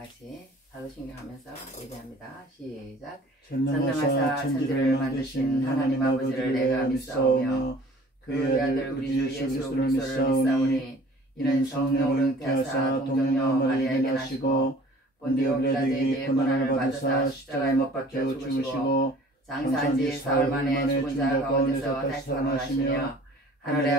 같이 사도신경 하면서 예배합니다. 시작. 전능하사 천지를 만드신 하나님 아버지를 내가 믿사오며 그의 아들 우리 주 예수 그리스도를 믿사오니 이는 성령으로 잉태하사 동정녀 마리아에게 나시고 본디오 빌라도에게 고난을 받으사 십자가에 못 박혀 죽으시고 장사한 지 사흘 만에 죽은 자 가운데서 다시 살아나시며 하늘에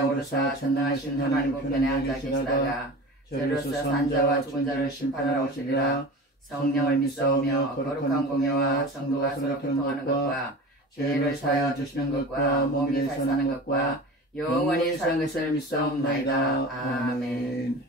오르사 전능하신 하나님 우편에 앉아 계시다가 저리로서 산 자와 죽은 자를 심판하러 오시리라. 성령을 믿사오며 거룩한 공예와 성도가 서로 교통하는 것과 죄를 사하여 주시는 것과 몸이 다시 사는 것과 영원히 사는 것을 믿사옵나이다. 아멘.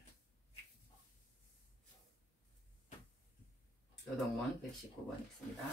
요동문 119번 읽습니다.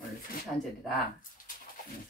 오늘 성탄절이라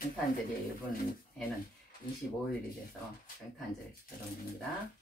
성탄절이 이번에는 25일이 돼서 성탄절 요동문입니다.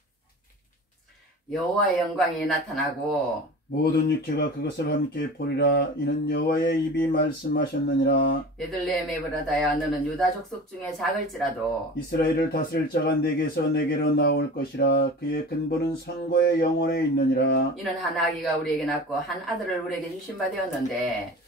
여호와의 영광이 나타나고 모든 육체가 그것을 함께 보리라. 이는 여호와의 입이 말씀하셨느니라. 베들레헴 에브라다야 너는 유다 족속 중에 작을지라도 이스라엘을 다스릴 자가 내게서 내게로 나올 것이라. 그의 근본은 상고의 영혼에 있느니라. 이는 한 아기가 우리에게 낳고 한 아들을 우리에게 주신 바 되었는데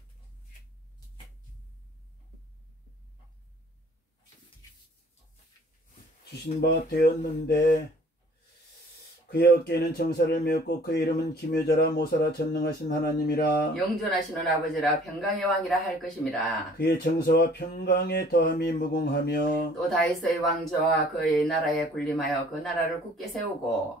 그의 어깨에는 정사를 메었고 그의 이름은 기묘자라 모사라 전능하신 하나님이라. 영존하시는 아버지라 평강의 왕이라 할 것임이라. 그의 정서와 평강의 더함이 무궁하며 또 다윗의 왕조와 그의 나라에 군림하여 그 나라를 굳게 세우고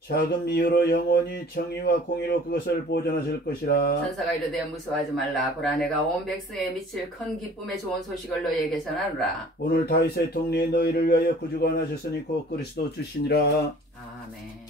작은 이유로 영원히 정의와 공의로 그것을 보존하실 것이라. 천사가 이르되 무서워하지 말라. 보라 내가 온 백성에 미칠 큰 기쁨의 좋은 소식을 너희에게 전하노라. 오늘 다윗의 통리에 너희를 위하여 구주가 나셨으니 곧 그리스도 주시니라. 아멘.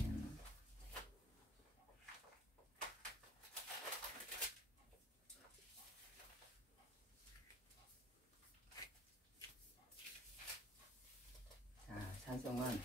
자, 찬송은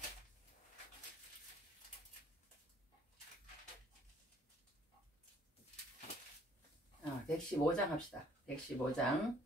115장 합시다. 115장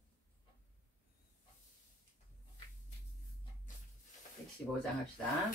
합시다.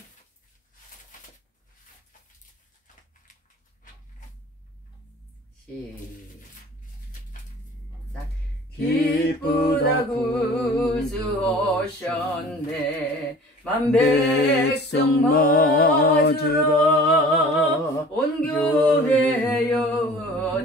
시작. 기쁘다 구주 오셨네. 만백성 맞으라. 온 교회여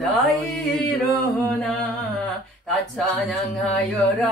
다 일어나 다 찬양하여라.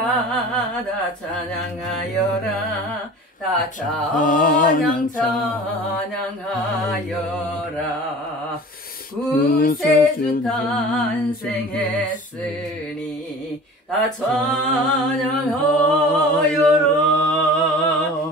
다 찬양하여라. 다 찬양하여라. 구세주 탄생했으니 다 찬양하여라.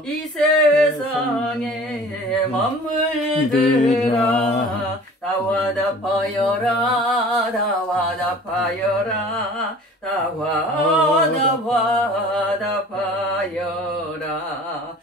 이 세상에 만물들아 다 화답하여라. 다 화답하여라. 다 화답하여라.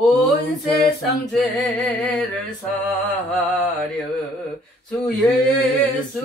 온 세상 죄를 사려 주 예수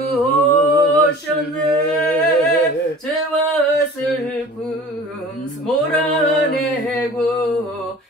오셨네. 죄와 슬픔 몰아내고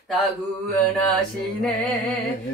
다 구원하시네.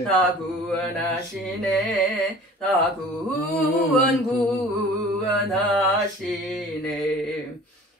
다 구원하시네. 다 구원하시네.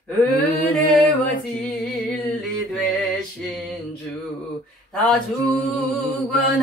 은혜와 진리 되신 주 다 주관하시니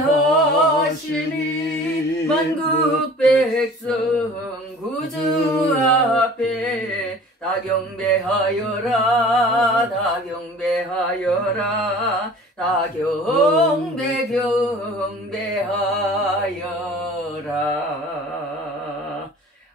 만국 백성 구주 앞에 다 경배하여라. 다 경배하여라. 다 경배하여라.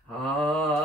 아멘.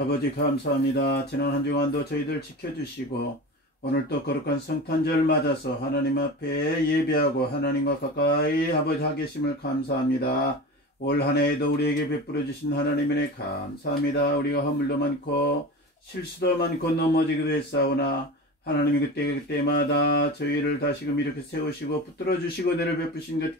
아버지 감사합니다. 지난 한 주간도 저희들 지켜주시고 오늘 또 거룩한 성탄절 맞아서 하나님 앞에 예배하고 하나님과 가까이 아버지 하 계심을 감사합니다. 올 한 해에도 우리에게 베풀어 주신 하나님의 은혜 감사합니다. 우리가 허물도 많고 실수도 많고 넘어지기도 했사오나 하나님이 그때마다 저희를 다시금 이렇게 세우시고 붙들어 주시고 은혜를 베푸신 것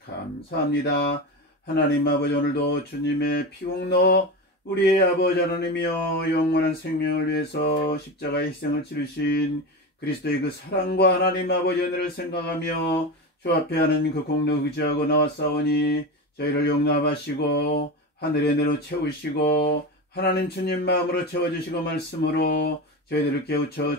감사합니다. 하나님 아버지, 오늘도 주님의 피공로 우리의 아버지 하나님이여 영원한 생명을 위해서 십자가의 희생을 치르신 그리스도의 그 사랑과 하나님 아버지 은혜를 생각하며 주 앞에 하나님 그 공로 의지하고 나왔사오니 저희를 용납하시고 하늘의 은혜로 채우시고 하나님 주님 마음으로 채워주시고 말씀으로 저희들을 깨우쳐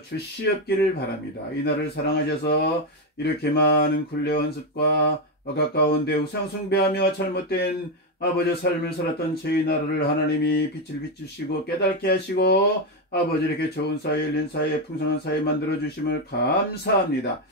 주시옵기를 바랍니다. 이 나라를 사랑하셔서 이렇게 많은 굴레 원습과 가까운데 우상 숭배하며 잘못된 아버지 삶을 살았던 저희 나라를 하나님이 빛을 비추시고 깨닫게 하시고 아버지 이렇게 좋은 사회, 열린 사회, 풍성한 사회 만들어 주심을 감사합니다.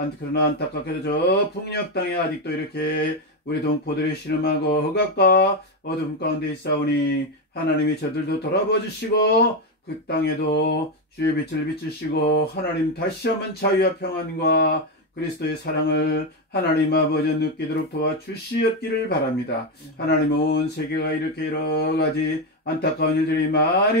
그러나 안타깝게도 저 북녘 땅에 아직도 이렇게 우리 동포들이 신음하고 흑악과 어둠 가운데 있사오니 하나님이 저들도 돌아봐 주시고 그 땅에도 주의 빛을 비추시고 하나님 다시 한번 자유와 평안과 그리스도의 사랑을 하나님 아버지 느끼도록 도와주시옵기를 바랍니다. 하나님 온 세계가 이렇게 여러 가지 안타까운 일들이 많이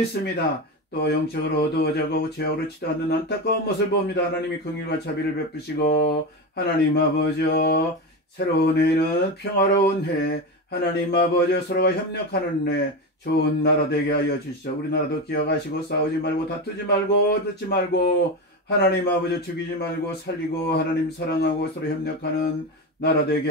있습니다. 또 영적으로 어두워져가고 죄악으로 치닫는 안타까운 모습을 봅니다. 하나님이 긍휼과 자비를 베푸시고 하나님 아버지여 새로운 해는 평화로운 해, 하나님 아버지여 서로가 협력하는 해, 좋은 나라 되게 하여 주시죠. 우리나라도 기억하시고 싸우지 말고 다투지 말고 듣지 말고 하나님 아버지 죽이지 말고 살리고 하나님 사랑하고 서로 협력하는 나라 되게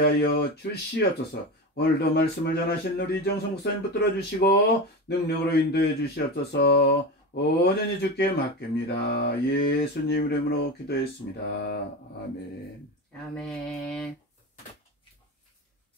하여 주시옵소서. 오늘도 말씀을 전하신 우리 이정성 목사님 붙들어 주시고 능력으로 인도해 주시옵소서. 온전히 주께 맡깁니다. 예수님 이름으로 기도했습니다. 아멘. 아멘.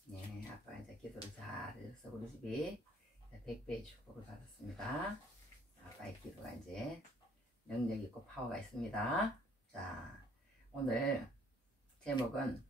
네, 아빠 이제 기도를 잘 해서 우리 집이 100배의 축복을 받았습니다. 아빠의 기도가 이제 능력 있고 파워가 있습니다. 자, 오늘 제목은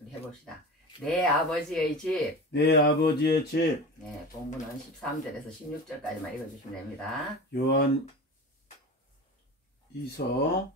우리 해봅시다. 내 아버지의 집. 내 아버지의 집. 네, 본문은 13절에서 16절까지만 읽어주시면 됩니다. 요한 2서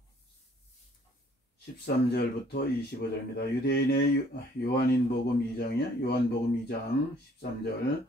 13절부터 25절입니다. 유대인의 요한복음 2장이요. 요한복음 2장 13절.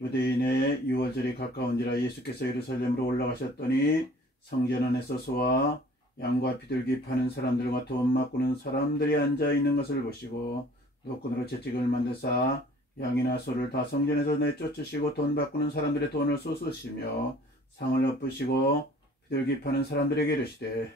유대인의 6월절이 가까운지라 예수께서 예루살렘으로 올라가셨더니 성전 안에서 소와 양과 비둘기 파는 사람들과 돈 바꾸는 사람들이 앉아있는 것을 보시고 노끈으로 채찍을 만드사 양이나 소를 다 성전에서 내쫓으시고 돈 바꾸는 사람들의 돈을 쏘쓰시며 상을 엎으시고 비둘기 파는 사람들에게 이르시되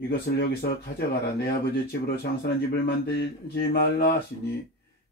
이것을 여기서 가져가라. 내 아버지 집으로 장사한 집을 만들지 말라 하시니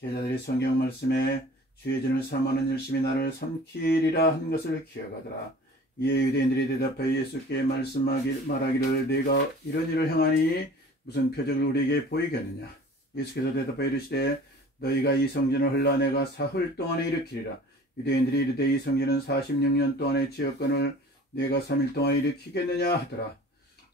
제자들이 성경 말씀에 주의 전을 삼하는 열심히 나를 삼키리라 한 것을 기억하더라. 이에 유대인들이 대답하여 예수께 말하기를 내가 이런 일을 행하니 무슨 표적을 우리에게 보이겠느냐. 예수께서 대답하여 이르시되 너희가 이 성전을 헐라 내가 사흘 동안에 일으키리라. 유대인들이 이르되 이 성전은 46년 동안의 지역권을 내가 3일 동안에 일으키겠느냐 하더라.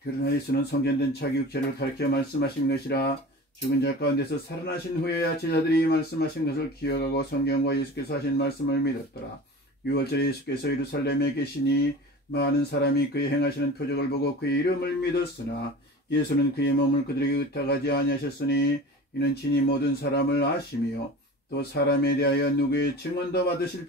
그러나 예수는 성전된 자기 육체를 가르쳐 말씀하신 것이라. 죽은 자 가운데서 살아나신 후에야 제자들이 말씀하신 것을 기억하고 성경과 예수께서 하신 말씀을 믿었더라. 6월절에 예수께서 예루살렘에 계시니 많은 사람이 그의 행하시는 표적을 보고 그의 이름을 믿었으나 예수는 그의 몸을 그들에게 의탁하지 아니하셨으니 이는 친히 모든 사람을 아시며 또 사람에 대하여 누구의 증언도 받으실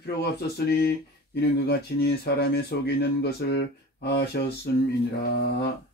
필요가 없었으니 이는 그가 친히 사람의 속에 있는 것을 아셨음이니라.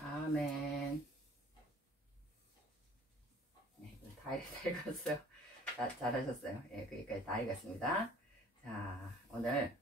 아멘. 네, 다 읽었어요. 잘하셨어요. 예, 거기까지 다 읽었습니다. 자, 오늘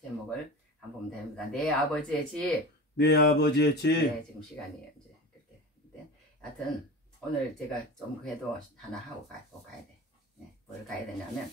제목을 한번 보면 됩니다. 내 아버지의 집. 내 아버지의 집. 네, 지금 시간이 이제 그렇게 됐는데, 하여튼 오늘 제가 좀 그래도 하나 하고 가야 돼. 네, 뭘 가야 되냐면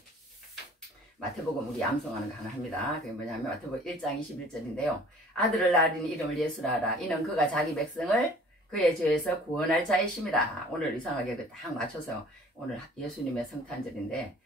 마태복음 우리 암송하는 거 하나 합니다. 그게 뭐냐면 마태복음 1장 21절인데요. 아들을 낳으니 이름을 예수라 하라. 이는 그가 자기 백성을 그의 죄에서 구원할 자이십니다. 오늘 이상하게 딱 맞춰서 오늘 예수님의 성탄절인데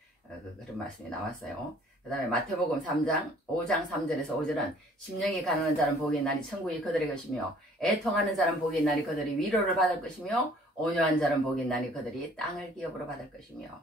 그런 말씀이 나왔어요. 그 다음에 마태복음 5장 3절에서 5절은 심령이 가난한 자는 복이 있나니 천국이 그들의 것이며 애통하는 자는 복이 있나니 그들이 위로를 받을 것이며 온유한 자는 복이 있나니 그들이 땅을 기업으로 받을 것이며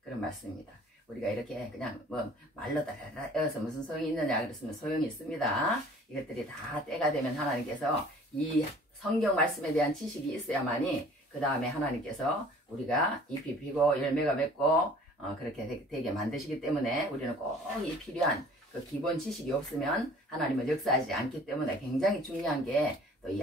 그런 말씀입니다. 우리가 이렇게 그냥 뭐 말로 따라따라 에어서 무슨 소용이 있느냐 그랬으면 소용이 있습니다. 이것들이 다 때가 되면 하나님께서 이 성경 말씀에 대한 지식이 있어야만이 그 다음에 하나님께서 우리가 잎이 피고 열매가 맺고 그렇게 되게 만드시기 때문에 우리는 꼭 이 필요한 그 기본 지식이 없으면 하나님은 역사하지 않기 때문에 굉장히 중요한 게 또 이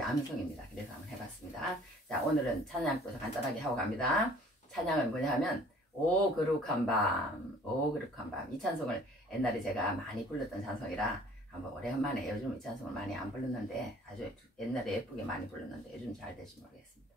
암송입니다. 그래서 한번 해봤습니다. 자, 오늘은 찬양부터 간단하게 하고 갑니다. 찬양은 뭐냐 하면 오 거룩한 밤, 오 거룩한 밤. 이 찬송을 옛날에 제가 많이 불렀던 찬송이라 한번 오래간만에, 요즘 이 찬송을 많이 안 불렀는데 아주 옛날에 예쁘게 많이 불렀는데 요즘 잘 될지 모르겠습니다.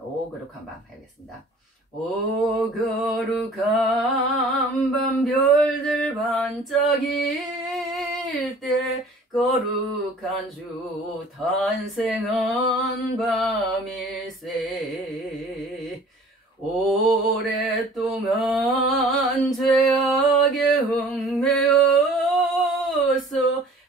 오 거룩한 밤 해야겠습니다. 오 거룩한 밤 별들 반짝일 때 거룩한 주 탄생한 밤일세. 오랫동안 죄악에 얽매여서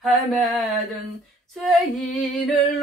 헤매던 죄인을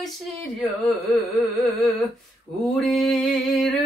놓으시려 우리를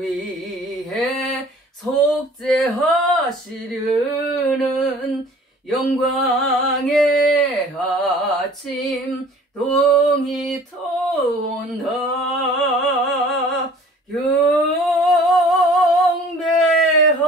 위해 속죄하시려는 영광의 아침 동이 터온다.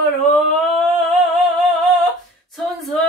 경배하라 천사의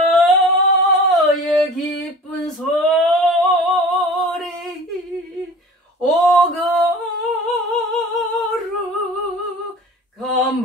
기쁜 소리. 오 거룩한 밤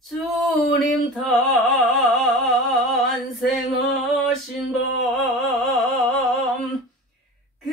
주님 탄생하신 밤, 그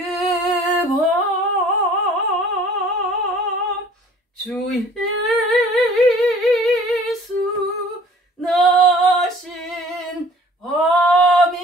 밤 주 예수 나신 밤일세.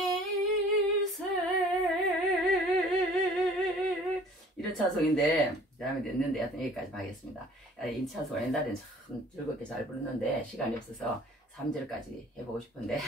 이런 찬송인데 다음에 됐는데 하여튼 여기까지 하겠습니다. 이 찬송 옛날에는 참 즐겁게 잘 부르는데 시간이 없어서 3절까지 해보고 싶은데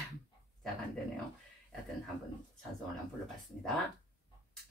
잘 안되네요. 하여튼 한번 찬송을 한번 불러봤습니다.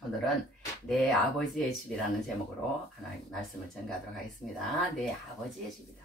오늘은 내 아버지의 집이라는 제목으로 하나님 말씀을 전가하도록 하겠습니다. 내 아버지의 집이다.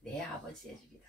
내 아버지의 집이다.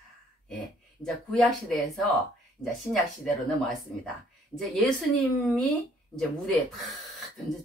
예, 이제 구약시대에서 이제 신약시대로 넘어왔습니다. 이제 예수님이 이제 무대에 탁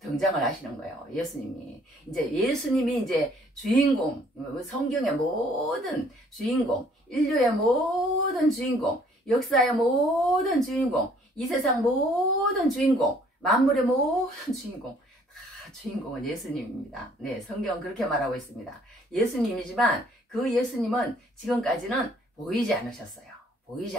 등장을 하시는 거예요. 예수님이 이제 주인공, 성경의 모든 주인공, 인류의 모든 주인공, 역사의 모든 주인공, 이 세상 모든 주인공, 만물의 모든 주인공, 다 주인공은 예수님입니다. 네, 성경은 그렇게 말하고 있습니다. 예수님이지만 그 예수님은 지금까지는 보이지 않으셨어요. 보이지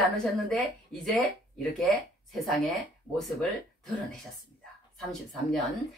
않으셨는데 이제 이렇게 세상의 모습을 드러내셨습니다. 33년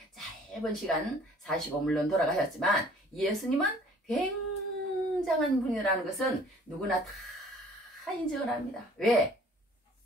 짧은 시간 사시고 물론 돌아가셨지만 예수님은 굉장한 분이라는 것은 누구나 다 인정을 합니다. 왜?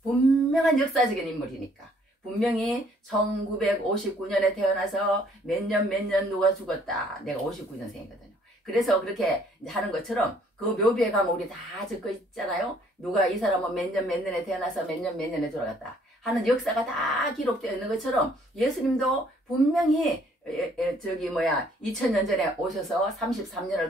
분명한 역사적인 인물이니까. 분명히 1959년에 태어나서 몇 년 누가 죽었다. 내가 59년생이거든요. 그래서 그렇게 하는 것처럼 그 묘비에 가면 우리 다 적혀 있잖아요. 누가 이 사람은 몇 년에 태어나서 몇 년에 돌아갔다 하는 역사가 다 기록되어 있는 것처럼 예수님도 분명히 2000년 전에 오셔서 33년을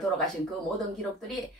돌아가신 그 모든 기록들이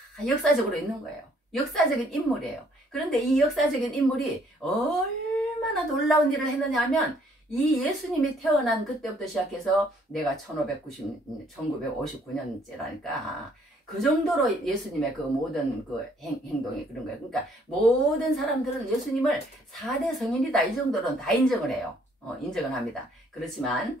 다 역사적으로 있는 거예요. 역사적인 인물이에요. 그런데 이 역사적인 인물이 얼마나 놀라운 일을 했느냐 하면 이 예수님이 태어난 그때부터 시작해서 내가 1959년째라니까 그 정도로 예수님의 그 모든 그 행동이 그런 거예요. 그러니까 모든 사람들은 예수님을 4대 성인이다 이 정도로는 다 인정을 해요. 인정을 합니다. 그렇지만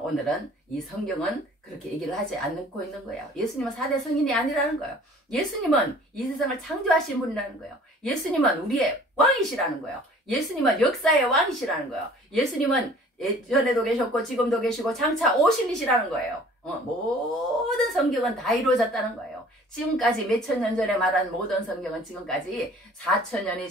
오늘은 이 성경은 그렇게 얘기를 하지 않고 있는 거예요. 예수님은 4대 성인이 아니라는 거예요. 예수님은 이 세상을 창조하신 분이라는 거예요. 예수님은 우리의 왕이시라는 거예요. 예수님은 역사의 왕이시라는 거예요. 예수님은 예전에도 계셨고 지금도 계시고 장차 오실 이시라는 거예요. 모든 성경은 다 이루어졌다는 거예요. 지금까지 몇천 년 전에 말한 모든 성경은 지금까지 4,000년이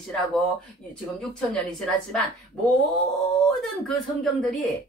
지나고 지금 6,000년이 지났지만 모든 그 성경들이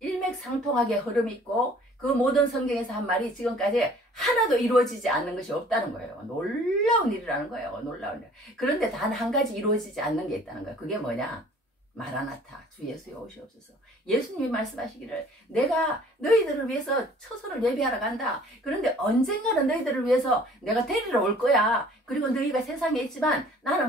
일맥상통하게 흐름이 있고 그 모든 성경에서 한 말이 지금까지 하나도 이루어지지 않는 것이 없다는 거예요. 놀라운 일이라는 거예요. 놀라운 일. 그런데 단 한 가지 이루어지지 않는 게 있다는 거예요. 그게 뭐냐? 마라나타, 주 예수의 오시옵소서. 예수님이 말씀하시기를 내가 너희들을 위해서 처소를 예비하러 간다. 그런데 언젠가는 너희들을 위해서 내가 데리러 올 거야. 그리고 너희가 세상에 있지만 나는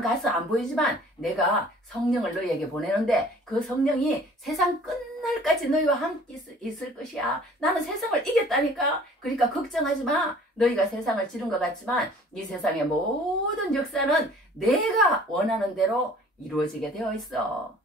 가서 안 보이지만 내가 성령을 너희에게 보내는데 그 성령이 세상 끝날까지 너희와 함께 있을 것이야. 나는 세상을 이겼다니까. 그러니까 걱정하지 마. 너희가 세상을 지른 것 같지만 이 세상의 모든 역사는 내가 원하는 대로 이루어지게 되어 있어.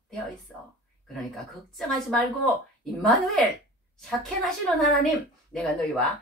그러니까 걱정하지 말고 임마누엘 샤켄하시는 하나님 내가 너희와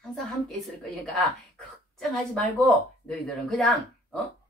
항상 함께 있을 거니까 걱정하지 말고 너희들은 그냥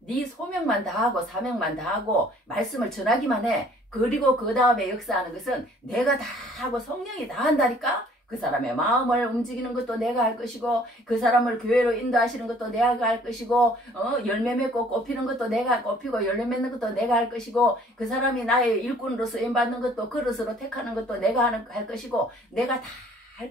네 소명만 다하고 사명만 다하고 말씀을 전하기만 해. 그리고 그 다음에 역사하는 것은 내가 다 하고 성령이 다 한다니까. 그 사람의 마음을 움직이는 것도 내가 할 것이고 그 사람을 교회로 인도하시는 것도 내가 할 것이고 열매 맺고 꽃피는 것도 내가 꽃피고 열매 맺는 것도 내가 할 것이고 그 사람이 나의 일꾼으로 쓰임받는 것도 그릇으로 택하는 것도 내가 할 것이고 내가 다 할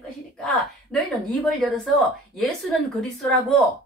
것이니까 너희는 입을 열어서 예수는 그리스도라고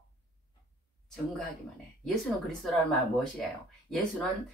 증거하기만 해. 예수는 그리스도라는 말은 무엇이에요? 예수는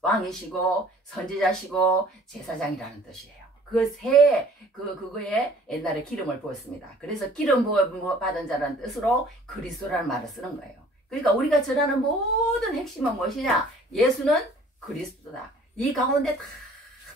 왕이시고 선지자시고 제사장이라는 뜻이에요. 그거에 옛날에 기름을 부었습니다. 그래서 기름 부어 받은 자라는 뜻으로 그리스도라는 말을 쓰는 거예요. 그러니까 우리가 전하는 모든 핵심은 무엇이냐? 예수는 그리스도다. 이 가운데 다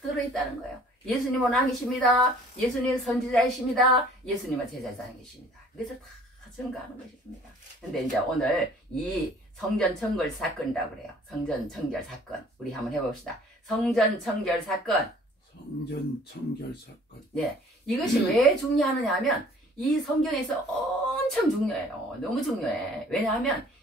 들어있다는 거예요. 예수님은 왕이십니다. 예수님은 선지자이십니다. 예수님은 제사장이십니다. 그래서 다 증거하는 것입니다. 근데 이제 오늘 이 성전 청결 사건이라고 그래요. 성전 청결 사건. 우리 한번 해봅시다. 성전 청결 사건. 성전 청결 사건. 네. 이것이 왜 중요하느냐 하면 이 성경에서 엄청 중요해요. 너무 중요해. 왜냐하면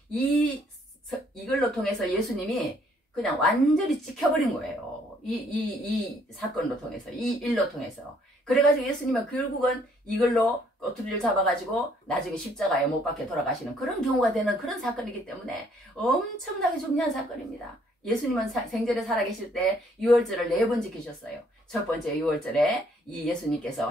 이걸로 통해서 예수님이 그냥 완전히 찍혀버린 거예요. 이 사건으로 통해서, 이 일로 통해서. 그래가지고 예수님은 결국은 이걸로 꼬투리를 잡아가지고 나중에 십자가에 못 박혀 돌아가시는 그런 경우가 되는 그런 사건이기 때문에 엄청나게 중요한 사건입니다. 예수님은 생전에 살아계실 때 유월절을 4번 지키셨어요. 첫 번째 유월절에 이 예수님께서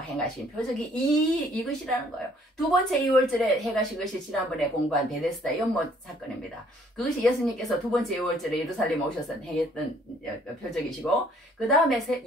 행하신 표적이 이것이라는 거예요. 두 번째 유월절에 행하신 것이 지난번에 공부한 베데스다 연못 사건입니다. 그것이 예수님께서 두 번째 유월절에 예루살렘에 오셔서 행했던 표적이시고 그 다음에 세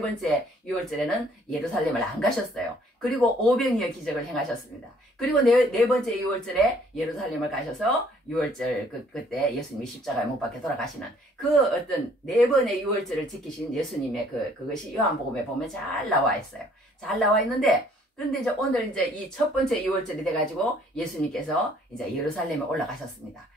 번째 유월절에는 예루살렘을 안 가셨어요. 그리고 오병이어 기적을 행하셨습니다. 그리고 네 번째 유월절에 예루살렘을 가셔서 유월절 그때 예수님이 십자가에 못 박혀 돌아가시는 그 어떤 4번의 유월절을 지키신 예수님의 그것이 요한복음에 보면 잘 나와 있어요. 잘 나와 있는데 그런데 이제 오늘 이제 이 첫 번째 유월절이 돼가지고 예수님께서 이제 예루살렘에 올라가셨습니다.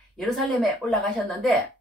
예루살렘에 올라가셨는데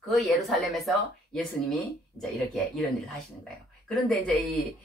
그 예루살렘에서 예수님이 이제 이런 일을 하시는 거예요. 그런데 이제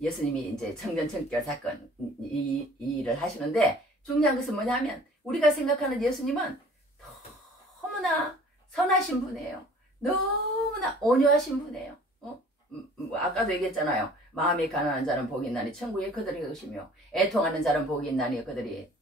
예수님이 이제 성전 청결 사건 이 일을 하시는데 중요한 것은 뭐냐면 우리가 생각하는 예수님은 너무나 선하신 분이에요. 너무나 온유하신 분이에요. 아까도 얘기했잖아요. 마음이 가난한 자는 복이 있나니 천국에 그들이 것이며 애통하는 자는 복이 있나니 그들이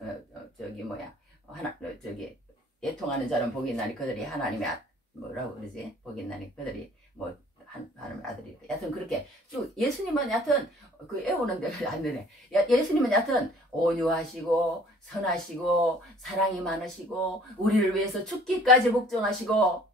애통하는 자는 복이 있나니 그들이 하나님의 뭐라고 그러지? 복이 있나니 그들이 하나님의 아들이. 여하튼 그렇게 쭉 예수님은 여하튼 애우는데 안 되네. 예수님은 여하튼 온유하시고 선하시고 사랑이 많으시고 우리를 위해서 죽기까지 복종하시고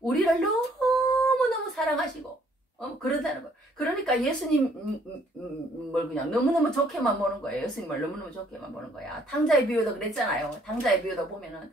우리를 너무너무 사랑하시고 그러다는 거예요. 그러니까 예수님을 그냥 너무너무 좋게만 보는 거예요. 예수님을 너무너무 좋게만 보는 거야. 탕자의 비유도 그랬잖아요. 탕자의 비유도 보면은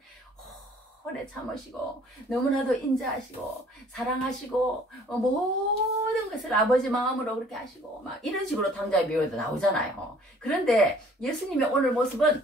오래 참으시고 너무나도 인자하시고 사랑하시고 모든 것을 아버지 마음으로 그렇게 하시고 막 이런 식으로 탕자의 비유도 나오잖아요. 그런데 예수님의 오늘 모습은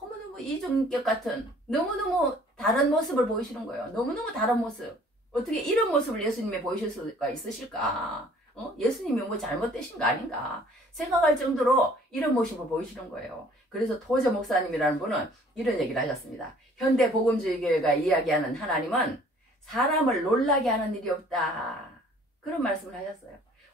너무너무 이중격 같은 너무너무 다른 모습을 보이시는 거예요. 너무너무 다른 모습. 어떻게 이런 모습을 예수님이 보이실 수가 있으실까? 예수님이 뭐 잘못되신 거 아닌가 생각할 정도로 이런 모습을 보이시는 거예요. 그래서 토저 목사님이라는 분은 이런 얘기를 하셨습니다. 현대 복음주의교회가 이야기하는 하나님은 사람을 놀라게 하는 일이 없다. 그런 말씀을 하셨어요.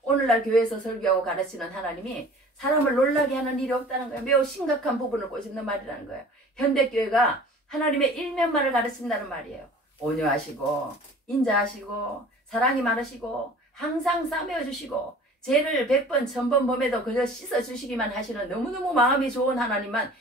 오늘날 교회에서 설교하고 가르치는 하나님이 사람을 놀라게 하는 일이 없다는 거예요. 매우 심각한 부분을 꼬집는 말이라는 거예요. 현대교회가 하나님의 일면만을 가르친다는 말이에요. 온유하시고 인자하시고 사랑이 많으시고 항상 싸매어주시고 죄를 100번 1000번 범해도 그저 씻어주시기만 하시는 너무너무 마음이 좋은 하나님만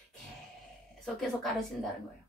계속 가르친다는 거예요.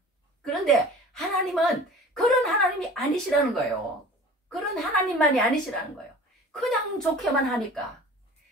그런데 하나님은 그런 하나님이 아니시라는 거예요. 그런 하나님만이 아니시라는 거예요. 그냥 좋게만 하니까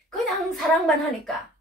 그냥 사랑만 하니까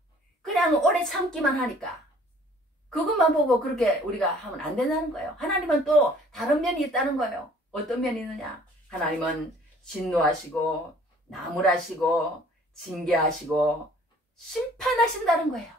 그냥 오래 참기만 하니까 그것만 보고 그렇게 우리가 하면 안 된다는 거예요. 하나님은 또 다른 면이 있다는 거예요. 어떤 면이 있느냐? 하나님은 진노하시고 나무라시고 징계하시고 심판하신다는 거예요.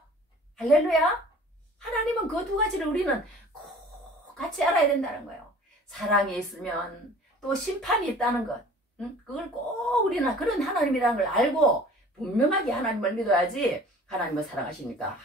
할렐루야. 하나님은 그 두 가지를 우리는 꼭 같이 알아야 된다는 거예요. 사랑이 있으면 또 심판이 있다는 것. 응? 그걸 꼭 우리는 그런 하나님이라는 걸 알고 분명하게 하나님을 믿어야지. 하나님을 사랑하시니까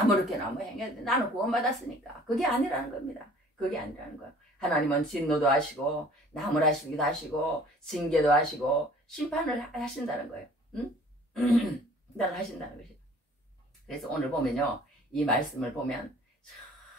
아무렇게나 뭐 행해도 나는 구원받았으니까. 그게 아니라는 겁니다. 그게 아니라는 거예요. 하나님은 진노도 하시고 나무를 하시기도 하시고 징계도 하시고 심판을 하신다는 거예요. 응? 심판을 하신다는 것이에요. 그래서 오늘 보면요, 이 말씀을 보면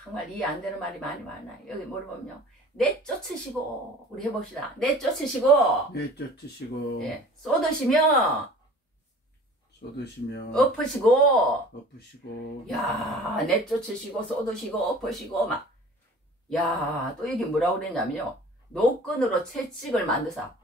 정말 이해 안 되는 말이 많이 많아요. 여기 뭘 보면요, 내쫓으시고, 우리 해봅시다. 내쫓으시고, 예, 쏟으시며, 엎으시고, 야, 내쫓으시고, 쏟으시고, 엎으시고, 막. 야, 또 여기 뭐라고 그랬냐면요, 노끈으로 채찍을 만드사.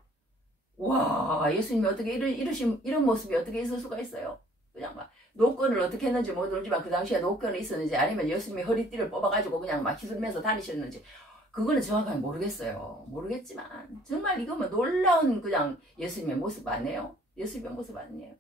와, 예수님이 어떻게 이런 모습이 어떻게 있을 수가 있어요? 그냥 막 노끈을 어떻게 했는지 모르지만 그 당시에 노끈이 있었는지 아니면 예수님이 허리띠를 뽑아가지고 그냥 막 휘둘면서 다니셨는지 그거는 정확하게 모르겠어요. 모르겠지만 정말 이거면 놀라운 그냥 예수님의 모습 아니에요? 예수님의 모습 아니에요?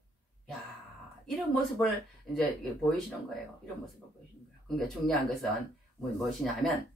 야, 이런 모습을 이제 보이시는 거예요. 이런 모습을 보이시는 거예요. 그러니까 중요한 것은 무엇이냐 하면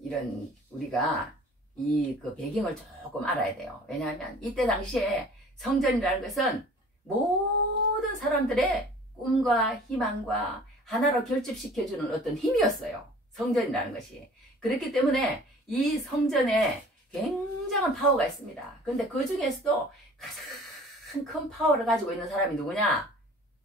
이런 우리가 이 그 배경을 조금 알아야 돼요. 왜냐하면 이때 당시에 성전이라는 것은 모든 사람들의 꿈과 희망과 하나로 결집시켜주는 어떤 힘이었어요. 성전이라는 것이. 그렇기 때문에 이 성전에 굉장한 파워가 있습니다. 그런데 그 중에서도 가장 큰 파워를 가지고 있는 사람이 누구냐?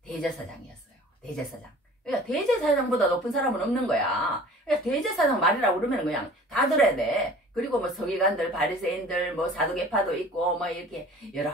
대제사장이었어요. 대제사장. 그러니까 대제사장보다 높은 사람은 없는 거야. 그러니까 대제사장 말이라고 그러면 그냥 다 들어야 돼. 그리고 뭐 서기관들, 바리새인들, 뭐 사두개파도 있고 뭐 이렇게 여러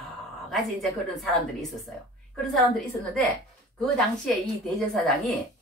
가지 이제 그런 사람들이 있었어요. 그런 사람들이 있었는데 그 당시에 이 대제사장이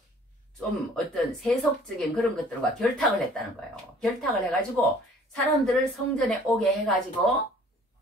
좀 어떤 세속적인 그런 것들과 결탁을 했다는 거예요. 결탁을 해가지고 사람들을 성전에 오게 해가지고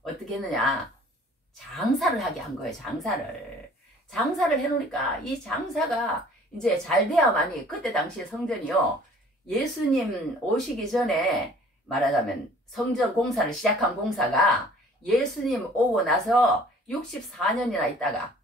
어떻게 했느냐? 장사를 하게 한 거예요. 장사를 해놓으니까 이 장사가 이제 잘 돼야만이, 그때 당시에 성전이요, 예수님 오시기 전에 말하자면 성전 공사를 시작한 공사가 예수님 오고 나서 64년이나 있다가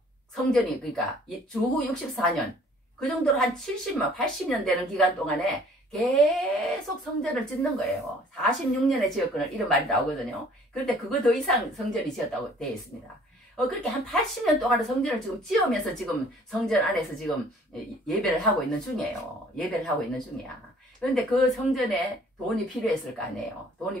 성전이, 그러니까 주후 64년 그 정도로 한 70년 80년 되는 기간 동안에 계속 성전을 짓는 거예요. 46년에 지었거나 이런 말이 나오거든요. 그런데 그거 더 이상 성전이 지었다고 되어 있습니다. 그렇게 한 80년 동안 성전을 지금 지으면서 지금 성전 안에서 지금 예배를 하고 있는 중이에요. 예배를 하고 있는 중이야. 그런데 그 성전에 돈이 필요했을 거 아니에요. 돈이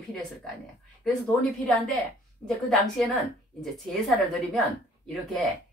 필요했을 거 아니에요. 그래서 돈이 필요한데 이제 그 당시에는 이제 제사를 드리면 이렇게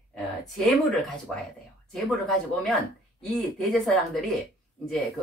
제물을 가지고 와야 돼요. 제물을 가지고 오면 이 대제사장들이 이제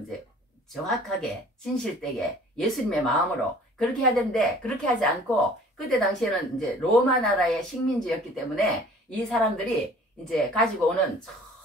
이제 정확하게 진실되게 예수님의 마음으로 그렇게 해야 되는데 그렇게 하지 않고, 그때 당시에는 이제 로마 나라의 식민지였기 때문에 이 사람들이 이제 가지고 오는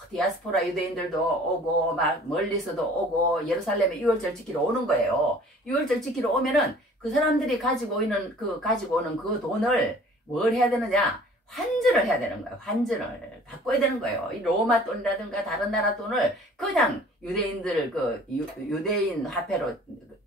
디아스포라 유대인들도 오고 막 멀리서도 오고 예루살렘에 유월절 지키러 오는 거예요. 유월절 지키러 오면은 그 사람들이 가지고 오는 그 돈을 뭘 해야 되느냐? 환전을 해야 되는 거예요. 환전을 바꿔야 되는 거예요. 이 로마 돈이라든가 다른 나라 돈을 그냥 유대인들 유대인 화폐로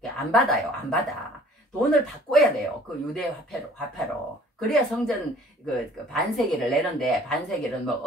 안 받아요. 안 받아. 돈을 바꿔야 돼요. 그 유대 화폐로. 그래야 성전 그 반세기를 내는데, 반세기는 뭐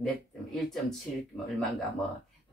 1.7 얼마인가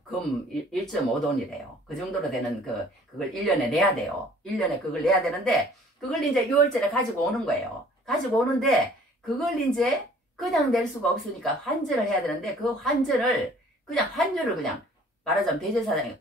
금 1.5돈이래요. 그 정도로 되는 그걸 1년에 내야 돼요. 1년에 그걸 내야 되는데 그걸 이제 6월절에 가지고 오는 거예요. 가지고 오는데 그걸 이제 그냥 낼 수가 없으니까 환전을 해야 되는데 그 환전을 그냥 말하자면 대제사장이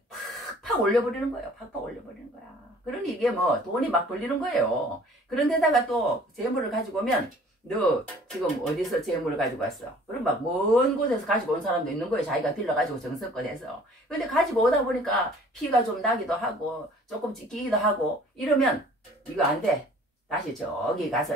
팍팍 올려버리는 거예요. 팍팍 올려버리는 거야. 그러니 이게 뭐 돈이 막 벌리는 거예요. 그런데다가 또 재물을 가지고 오면 너 지금 어디서 재물을 가지고 왔어? 그럼 막 먼 곳에서 가지고 온 사람도 있는 거예요. 자기가 빌려가지고 정성껏 해서. 근데 가지고 오다 보니까 피가 좀 나기도 하고 조금 찢기기도 하고 이러면 이거 안 돼. 다시 저기 가서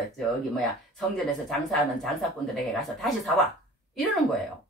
성전에서 장사하는 장사꾼들에게 가서 다시 사와. 이러는 거예요.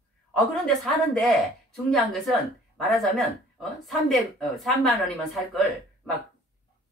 그런데 사는데 중요한 것은 말하자면 3만 원이면 살 걸 막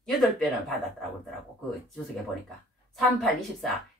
8배는 받았다고 그러더라고. 그 주석에 보니까 38,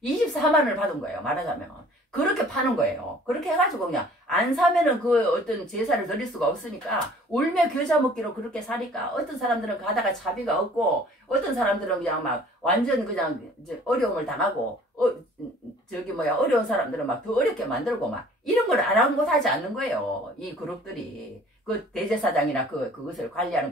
24만 원을 받은 거예요. 말하자면 그렇게 파는 거예요. 그렇게 해가지고 그냥 안 사면은 그 어떤 제사를 드릴 수가 없으니까 울며 겨자 먹기로 그렇게 사니까 어떤 사람들은 가다가 차비가 없고 어떤 사람들은 그냥 막 완전 그냥 어려움을 당하고 어려운 사람들은 막 더 어렵게 만들고 막 이런 걸 아랑곳하지 않는 거예요. 이 그룹들이. 그 대제사장이나 그것을 관리하는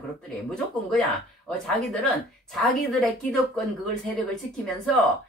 그룹들이 무조건 그냥 자기들은 자기들의 기득권 그걸 세력을 지키면서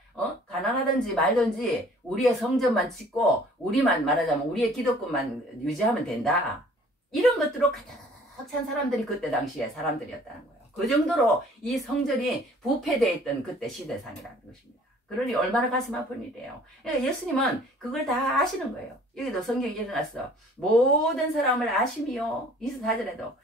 가난하든지 말든지 우리의 성전만 짓고 우리만 말하자면 우리의 기득권만 유지하면 된다. 이런 것들로 가득 찬 사람들이 그때 당시에 사람들이었다는 거예요. 그 정도로 이 성전이 부패되어 있던 그때 시대상이라는 것입니다. 그러니 얼마나 가슴 아픈 일이에요. 예수님은 그걸 다 아시는 거예요. 여기도 성경이 일어났어. 모든 사람을 아심이요. 24절에도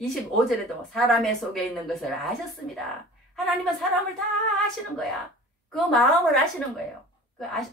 25절에도 사람의 속에 있는 것을 아셨습니다. 하나님은 사람을 다 아시는 거야. 그 마음을 아시는 거예요.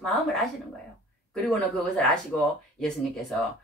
마음을 아시는 거예요. 그리고는 그것을 아시고 예수님께서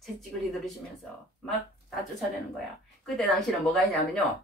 채찍을 휘두르시면서 막 다 쫓아내는 거야. 그때 당시는 뭐가 있냐면요.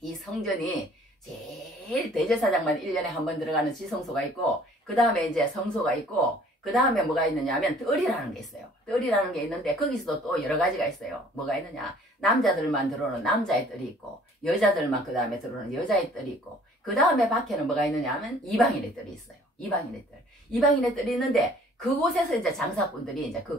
이 성전이 제일 대제사장만 1년에 한 번 들어가는 지성소가 있고 그 다음에 이제 성소가 있고 그 다음에 뭐가 있느냐 하면 뜰이라는 게 있어요. 뜰이라는 게 있는데 거기서도 또 여러 가지가 있어요. 뭐가 있느냐. 남자들만 들어오는 남자의 뜰이 있고 여자들만 그 다음에 들어오는 여자의 뜰이 있고 그 다음에 밖에는 뭐가 있느냐 하면 이방인의 뜰이 있어요. 이방인의 뜰. 이방인의 뜰이 있는데 그곳에서 이제 장사꾼들이 이제 그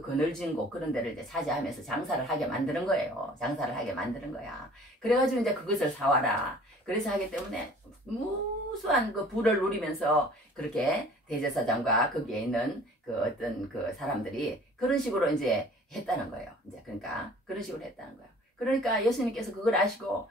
그늘진 곳 그런 데를 이제 차지하면서 장사를 하게 만드는 거예요. 장사를 하게 만드는 거야. 그래가지고 이제 그것을 사와라. 그래서 하기 때문에 무수한 그 부를 누리면서 그렇게 대제사장과 거기에 있는 그 어떤 그 사람들이 그런 식으로 이제 했다는 거예요. 이제 그러니까 그런 식으로 했다는 거예요. 그러니까 예수님께서 그걸 아시고 막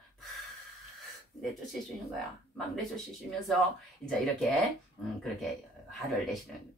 내쫓으시는 거야. 막 내쫓으시면서 이제 이렇게 그렇게 화를 내시는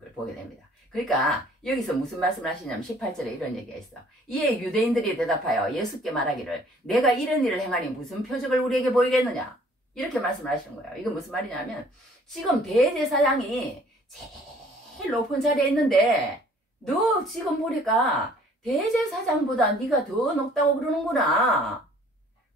걸 보게 됩니다. 그러니까 여기서 무슨 말씀을 하시냐면 18절에 이런 얘기가 있어. 이에 유대인들이 대답하여 예수께 말하기를 내가 이런 일을 행하니 무슨 표적을 우리에게 보이겠느냐. 이렇게 말씀을 하시는 거예요. 이건 무슨 말이냐면 지금 대제사장이 제일 높은 자리에 있는데 너 지금 보니까 대제사장보다 네가 더 높다고 그러는구나.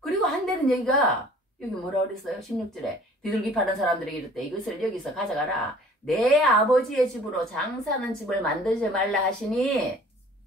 그리고 한다는 얘기가 여기 뭐라 그랬어요? 16절에 비둘기 파는 사람들에게 이랬대. 이것을 여기서 가져가라. 내 아버지의 집으로 장사하는 집을 만들지 말라 하시니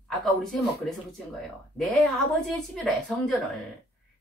아까 우리 제목 그래서 붙인 거예요. 내 아버지의 집이래.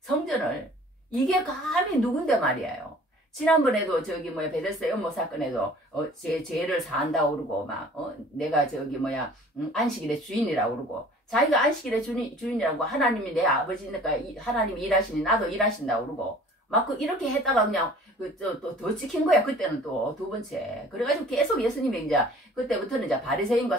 성전을 이게 감히 누군데 말이에요. 지난번에도 저기 뭐야 베데스다 연못 사건에도 죄를 사한다고 그러고 막 내가 저기 뭐야 안식일의 주인이라고 그러고 자기가 안식일의 주인이라고 하나님이 내 아버지니까 하나님이 일하시니 나도 일하신다고 그러고 막 이렇게 했다가 그냥 또 더 찍힌 거야. 그때는 또 두 번째. 그래가지고 계속 예수님이 이제 그때부터는 이제 바리새인과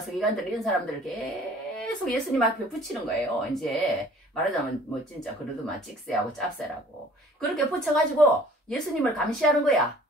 서기관들 이런 사람들을 계속 예수님 앞에 붙이는 거예요. 이제 말하자면 뭐 진짜 그러더만 찍새하고 짭새라고 그렇게 붙여가지고 예수님을 감시하는 거야.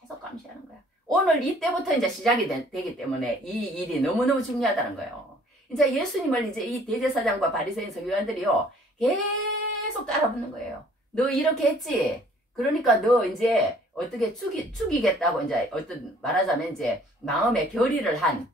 계속 감시하는 거야. 오늘 이때부터 이제 시작이 되기 때문에 이 일이 너무너무 중요하다는 거예요. 이제 예수님을 이제 이 대제사장과 바리새인 서기관들이요 계속 따라붙는 거예요. 너 이렇게 했지? 그러니까 너 이제 어떻게 죽이겠다고 이제 어떤 말하자면 이제 마음의 결의를 한,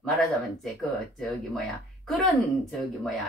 말하자면 이제 그런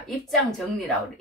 입장 정리라고 그래.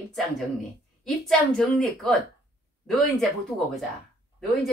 입장 정리 끝. 너 이제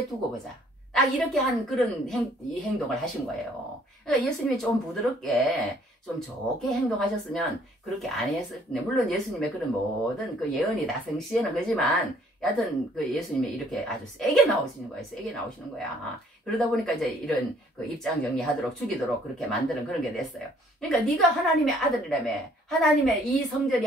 두고 보자. 딱 이렇게 한 그런 행동을 하신 거예요. 그러니까 예수님이 좀 부드럽게 좀 좋게 행동하셨으면 그렇게 안 했을 텐데 물론 예수님의 그런 모든 그 예언이 다 성취하는 거지만 여하튼 그 예수님이 이렇게 아주 세게 나오시는 거야. 그러다 보니까 이제 이런 그 입장 정리하도록 죽이도록 그렇게 만드는 그런 게 됐어요. 그러니까 네가 하나님의 아들이라며 하나님의 이 성전이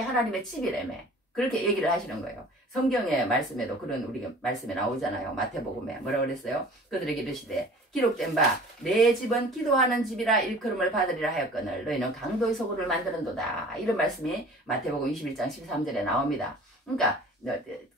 하나님의 집이라며 그렇게 얘기를 하시는 거예요. 성경의 말씀에도 그런 우리가 말씀에 나오잖아요. 마태복음에 뭐라 그랬어요? 그들에게 이르시되 기록된 바 내 집은 기도하는 집이라 일컬음을 받으리라 하였거늘 너희는 강도의 소굴을 만드는도다. 이런 말씀이 마태복음 21장 13절에 나옵니다. 그러니까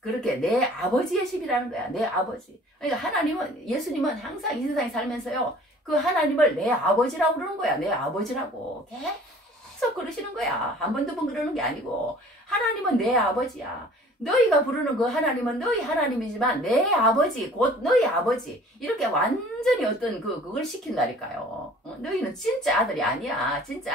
그렇게 내 아버지의 집이라는 거야. 내 아버지. 그러니까 예수님은 항상 이 세상에 살면서요. 그 하나님을 내 아버지라고 그러는 거야. 내 아버지라고. 계속 그러시는 거야. 한 번, 두 번 그러는 게 아니고 하나님은 내 아버지야. 너희가 부르는 그 하나님은 너희 하나님이지만 내 아버지 곧 너희 아버지 이렇게 완전히 어떤 그걸 시킨다니까요. 너희는 진짜 아들이 아니야. 진짜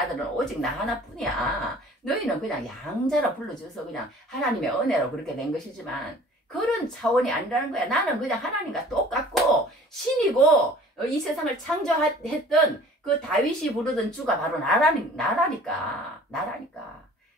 아들은 오직 나 하나뿐이야. 너희는 그냥 양자로 불러줘서 그냥 하나님의 은혜로 그렇게 된 것이지만 그런 차원이 아니라는 거야. 나는 그냥 하나님과 똑같고 신이고 이 세상을 창조했던 그 다윗이 부르던 주가 바로 나라니까.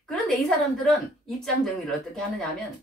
그런데 이 사람들은 입장 정리를 어떻게 하느냐 하면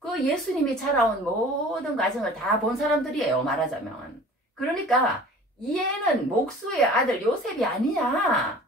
그 예수님이 자라온 모든 과정을 다 본 사람들이에요. 말하자면. 그러니까 얘는 목수의 아들 요셉이 아니냐.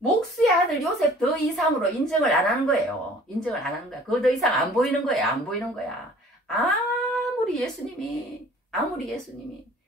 목수의 아들 요셉 더 이상으로 인정을 안 하는 거예요. 인정을 안 하는 거야. 그거 더 이상 안 보이는 거야. 안 보이는 거야. 아무리 예수님이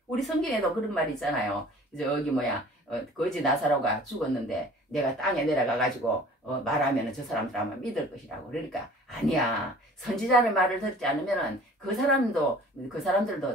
우리 성경에도 그런 말이 있잖아요. 이제 여기 뭐야 거지 나사로가 죽었는데 내가 땅에 내려가 가지고 말하면은 저 사람들 아마 믿을 것이라고. 그러니까 아니야. 선지자의 말을 듣지 않으면은 그 사람들도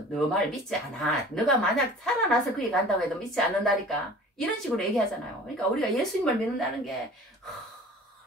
너 말 믿지 않아. 너가 만약 살아나서 그에 간다고 해도 믿지 않는다니까. 이런 식으로 얘기하잖아요. 그러니까 우리가 예수님을 믿는다는 게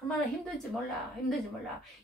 얼마나 힘든지 몰라.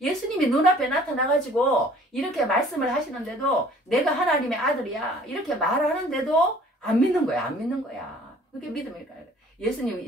예수님이 눈앞에 나타나가지고 이렇게 말씀을 하시는데도 내가 하나님의 아들이야 이렇게 말하는데도 안 믿는 거야. 그게 믿음일까? 예수님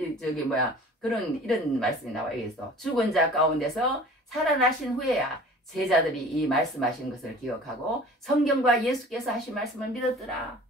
이런 말씀이 나와요. 여기서 죽은 자 가운데서 살아나신 후에야 제자들이 이 말씀하신 것을 기억하고 성경과 예수께서 하신 말씀을 믿었더라.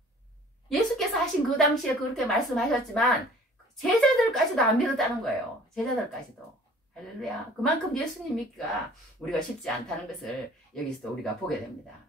예수께서 하신 그 당시에 그렇게 말씀하셨지만 제자들까지도 안 믿었다는 거예요. 제자들까지도. 할렐루야. 그만큼 예수님 믿기가 우리가 쉽지 않다는 것을 여기서도 우리가 보게 됩니다.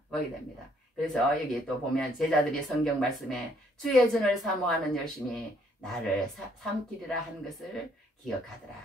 그래서 여기 또 보면 제자들이 성경 말씀에 주의 전을 사모하는 열심히 나를 삼키리라 한 것을 기억하더라.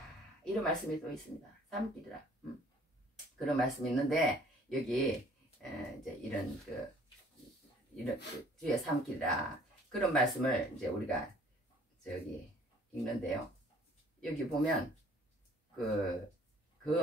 이런 말씀이 또 있습니다. 삼키리라. 그런 말씀이 있는데 여기 이제 이런 주의 삼키리라 그런 말씀을 이제 우리가 저기 읽는데요. 여기 보면 그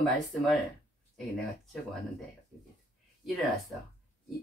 말씀을 여기 내가 적어왔는데 여기 일어났어.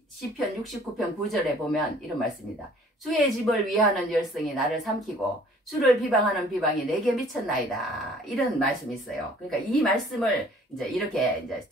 시편 69편 9절에 보면 이런 말씀입니다. 주의 집을 위하는 열성이 나를 삼키고 주를 비방하는 비방이 내게 미쳤나이다. 이런 말씀이 있어요. 그러니까 이 말씀을 이제 이렇게 이제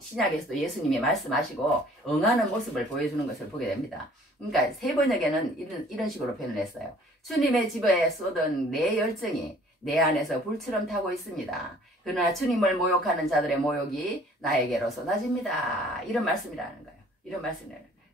신약에서도 예수님이 말씀하시고 응하는 모습을 보여주는 것을 보게 됩니다. 그러니까 세 번역에는 이런 식으로 표현을 했어요. 주님의 집에 쏟은 내 열정이 내 안에서 불처럼 타고 있습니다. 그러나 주님을 모욕하는 자들의 모욕이 나에게로 쏟아집니다. 이런 말씀이라는 거예요.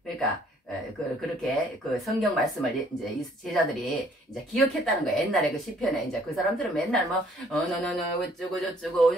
그러니까 그렇게 그 성경 말씀을 이제 이 제자들이 이제 기억했다는 거예요. 옛날에 그 시편에 이제 그 사람들은 맨날 뭐 어쩌고 저쩌고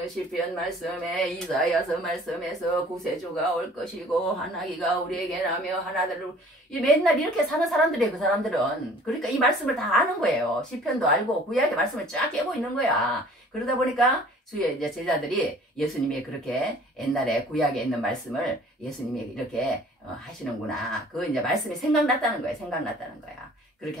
시편 말씀에 이사야서 말씀에서 구세주가 올 것이고 하나기가 우리에게 나며 하나들을 맨날 이렇게 사는 사람들이에요. 그 사람들은. 그러니까 이 말씀을 다 아는 거예요. 시편도 알고 구약의 말씀을 쫙 깨고 있는 거야. 그러다 보니까 주의 이제 제자들이 예수님이 그렇게 옛날에 구약에 있는 말씀을 예수님이 이렇게 하시는구나. 그 이제 말씀이 생각났다는 거야. 그렇게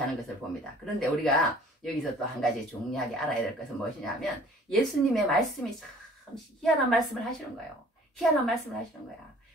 하는 것을 봅니다. 그런데 우리가 여기서 또 한 가지 중요하게 알아야 될 것은 무엇이냐면 예수님의 말씀이 참 희한한 말씀을 하시는 거예요.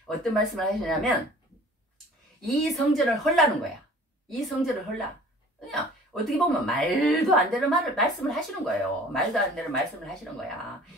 어떤 말씀을 하시냐면 이 성전을 헐라는 거야. 그냥 어떻게 보면 말도 안 되는 말씀을 하시는 거예요.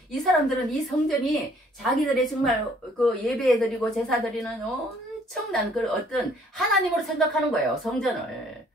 이 사람들은 이 성전이 자기들의 정말 그 예배드리고 제사드리는 엄청난 그 어떤 하나님으로 생각하는 거예요. 성전을.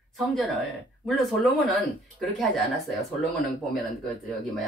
물론 솔로몬은 그렇게 하지 않았어요. 솔로몬은 보면은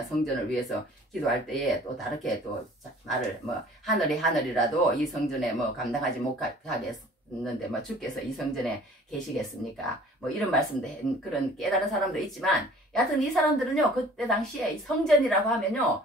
성전을 위해서 기도할 때에 또 다르게 또 말을 하늘이라도 이 성전에 감당하지 못하게 있는데 주께서 이 성전에 계시겠습니까? 이런 말씀도 그런 깨달은 사람도 있지만 여하튼 이 사람들은요 그때 당시에 이 성전이라고 하면요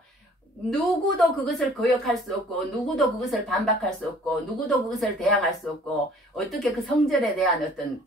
누구도 그것을 거역할 수 없고 누구도 그것을 반박할 수 없고 누구도 그것을 대항할 수 없고 어떻게 그 성전에 대한 어떤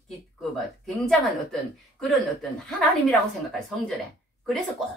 굉장한 어떤 그런 어떤 하나님이라고 생각할 성전에 그래서 꼭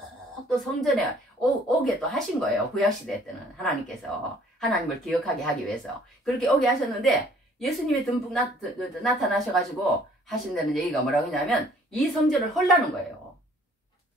또 성전에 오게 또 하신 거예요. 구약시대 때는 하나님께서 하나님을 기억하게 하기 위해서 그렇게 오게 하셨는데 예수님이 듬뿍 나타나셔가지고 하신다는 얘기가 뭐라고 하냐면 이 성전을 헐라는 거예요.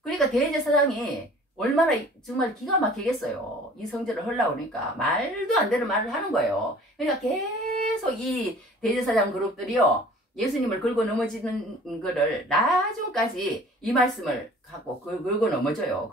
그러니까 대제사장이 얼마나 정말 기가 막히겠어요. 이 성전을 헐라고 그러니까 말도 안 되는 말을 하는 거예요. 그러니까 계속 이 대제사장 그룹들이요 예수님을 긁고 넘어지는 거를 나중까지 이 말씀을 갖고 긁고 넘어져요.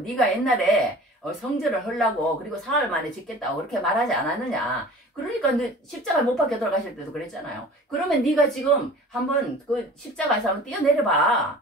네가 옛날에 성전을 헐라고 그리고 사흘 만에 짓겠다고 그렇게 말하지 않았느냐. 그러니까 십자가에 못 박혀 돌아가실 때도 그랬잖아요. 그러면 네가 지금 한번 그 십자가에서 한번 뛰어내려봐.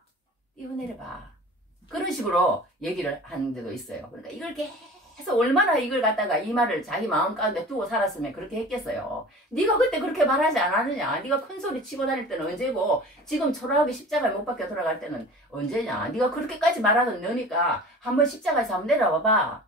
그런 식으로 얘기를 하는 데도 있어요. 그러니까 이걸 계속 얼마나 이걸 갖다가 이 말을 자기 마음 가운데 두고 살았으면 그렇게 했겠어요. 네가 그때 그렇게 말하지 않았느냐. 네가 큰 소리 치고 다닐 때는 언제고 지금 초라하게 십자가에 못 박혀 돌아갈 때는 언제냐. 네가 그렇게까지 말하던 너니까 한번 십자가에서 한번 내려와봐.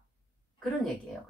그런 얘기예요.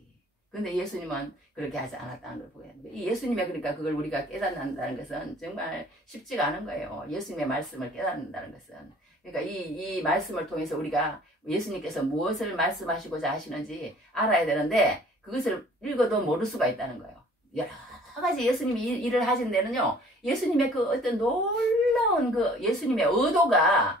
근데 예수님은 그렇게 하지 않았다는 걸 보게 됩니다. 이 예수님의 그러니까 그걸 우리가 깨닫는다는 것은 정말 쉽지가 않은 거예요. 예수님의 말씀을 깨닫는다는 것은 그러니까 이 말씀을 통해서 우리가 예수님께서 무엇을 말씀하시고자 하시는지 알아야 되는데 그것을 읽어도 모를 수가 있다는 거예요. 여러 가지 예수님이 일을 하신 데는요, 예수님의 그 어떤 놀라운 그 예수님의 의도가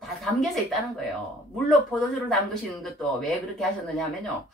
다 담겨져 있다는 거예요. 물로 포도주를 담그시는 것도 왜 그렇게 하셨느냐 하면요,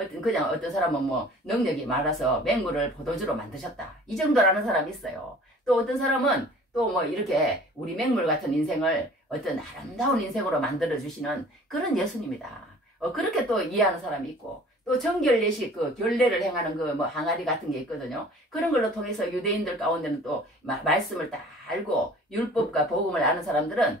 그냥 어떤 사람은 뭐 능력이 많아서 맹물을 포도주로 만드셨다, 이 정도라는 사람이 있어요. 또 어떤 사람은 또 뭐 이렇게 우리 맹물 같은 인생을 어떤 아름다운 인생으로 만들어 주시는 그런 예수님이다, 그렇게 또 이해하는 사람이 있고, 또 정결 예식 그 결례를 행하는 그 뭐 항아리 같은 게 있거든요. 그런 걸로 통해서 유대인들 가운데는 또 말씀을 다 알고 율법과 복음을 아는 사람들은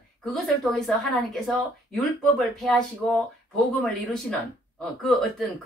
그것을 통해서 하나님께서 율법을 폐하시고 복음을 이루시는 그 어떤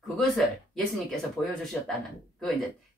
그것을 예수님께서 보여주셨다는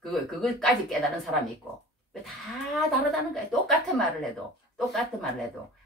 그것까지 깨달은 사람이 있고, 다 다르다는 거예요. 똑같은 말을 해도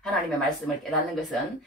하나님의 말씀을 깨닫는 것은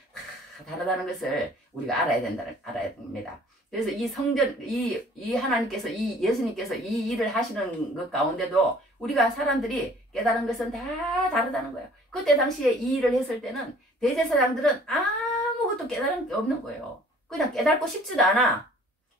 다 다르다는 것을 우리가 알아야 됩니다. 그래서 이 성전, 이 하나님께서, 이 예수님께서 이 일을 하시는 것 가운데도 우리가 사람들이 깨달은 것은 다 다르다는 거예요. 그때 당시에 이 일을 했을 때는 대제사장들은 아무것도 깨달은 게 없는 거예요. 그냥 깨닫고 싶지도 않아.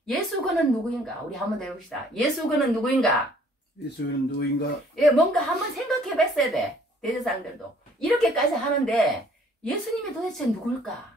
예수 그는 누구인가? 우리 한번 해봅시다. 예수 그는 누구인가? 예수 그는 누구인가? 예, 뭔가 한번 생각해 봤어야 돼. 대제사장들도. 이렇게까지 하는데 예수님이 도대체 누굴까?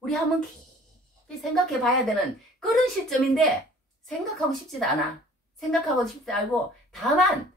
우리 한번 깊이 생각해 봐야 되는 그런 시점인데 생각하고 싶지도 않아. 생각하고 싶지 않고, 다만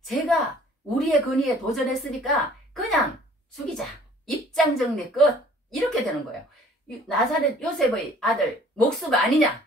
제가 우리의 권위에 도전했으니까 그냥 죽이자. 입장 정리 끝. 이렇게 되는 거예요. 나사렛 요셉의 아들 목수가 아니냐?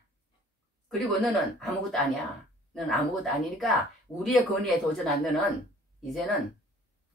그리고 너는 아무것도 아니야. 너는 아무것도 아니니까 우리의 권위에 도전한 너는 이제는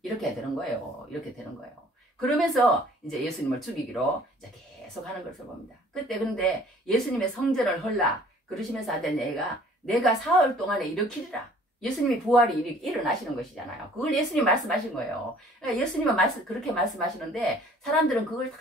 이렇게 되는 거예요. 이렇게 되는 거예요. 그러면서 이제 예수님을 죽이기로 이제 계속 하는 것을 봅니다. 그때 근데 예수님의 성전을 헐라 그러시면서 하던 얘기가 내가 사흘 동안에 일으키리라. 예수님이 부활이 일어나시는 것이잖아요. 그걸 예수님이 말씀하신 거예요. 그러니까 예수님은 그렇게 말씀하시는데 사람들은 그걸 다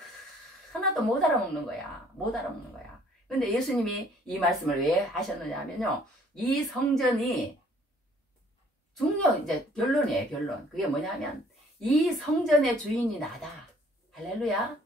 하나도 못 알아먹는 거야. 못 알아먹는 거야. 근데 예수님이 이 말씀을 왜 하셨느냐 하면요, 이 성전이 이제 결론이에요. 결론. 그게 뭐냐면 이 성전의 주인이 나다. 할렐루야.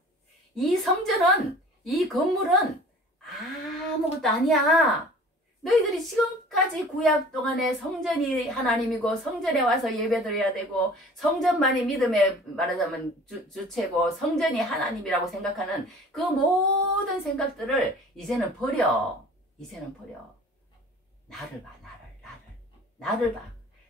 이 성전은, 이 건물은 아무것도 아니야. 너희들이 지금까지 구약 동안에 성전이 하나님이고 성전에 와서 예배드려야 되고 성전만이 믿음의 말하자면 주체고 성전이 하나님이라고 생각하는 그 모든 생각들을 이제는 버려. 이제는 버려. 나를 봐. 나를 봐.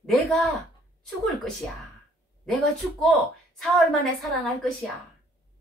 내가 죽을 것이야. 내가 죽고 사흘 만에 살아날 것이야.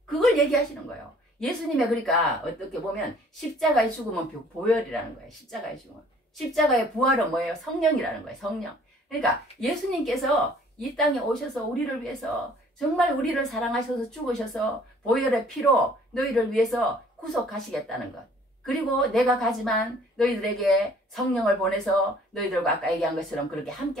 그걸 얘기하시는 거예요. 예수님의, 그러니까 어떻게 보면 십자가의 죽음은 보혈이라는 거예요. 십자가의 죽음. 십자가의 부활은 뭐예요? 성령이라는 거예요. 성령. 그러니까 예수님께서 이 땅에 오셔서 우리를 위해서 정말 우리를 사랑하셔서 죽으셔서 보혈의 피로 너희를 위해서 구속하시겠다는 것. 그리고 내가 가지만 너희들에게 성령을 보내서 너희들과 아까 얘기한 것처럼 그렇게 함께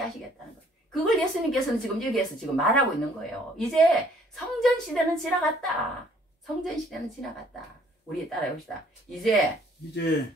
하시겠다는 것. 그걸 예수님께서는 지금 여기에서 지금 말하고 있는 거예요. 이제 성전 시대는 지나갔다. 성전 시대는 지나갔다. 우리 따라해 봅시다. 이제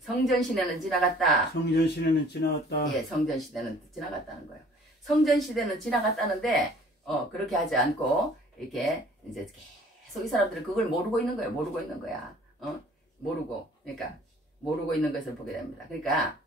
성전 시대는 지나갔다. 성전 시대는 지나갔다. 예, 성전 시대는 지나갔다는 거예요. 성전 시대는 지나갔다는데 그렇게 하지 않고 이렇게 이제 계속 이 사람들은 그걸 모르고 있는 거예요. 모르고 있는 거야. 모르고, 그러니까 모르고 있는 것을 보게 됩니다. 그러니까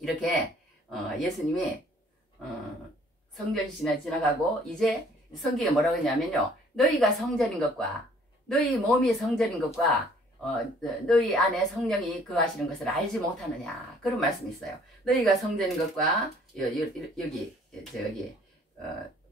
이렇게 예수님이 성전 시대는 지나가고 이제 성경에 뭐라고 했냐면요, 너희가 성전인 것과 너희 몸이 성전인 것과 너희 안에 성령이 거하시는 것을 알지 못하느냐, 그런 말씀이 있어요. 너희가 성전인 것과 여기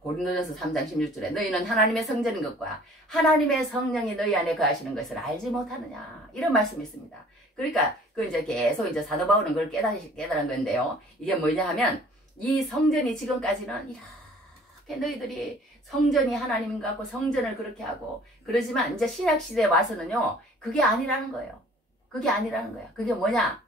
고린도전서 3장 16절에 너희는 하나님의 성전인 것과 하나님의 성령이 너희 안에 거하시는 것을 알지 못하느냐, 이런 말씀이 있습니다. 그러니까 그 이제 계속 이제 사도 바울은 그걸 깨달은 건데요. 이게 뭐냐 하면 이 성전이 지금까지는 이렇게 너희들이 성전이 하나님인 것 같고 성전을 그렇게 하고 그러지만 이제 신약시대에 와서는요, 그게 아니라는 거예요. 그게 아니라는 거야. 그게 뭐냐?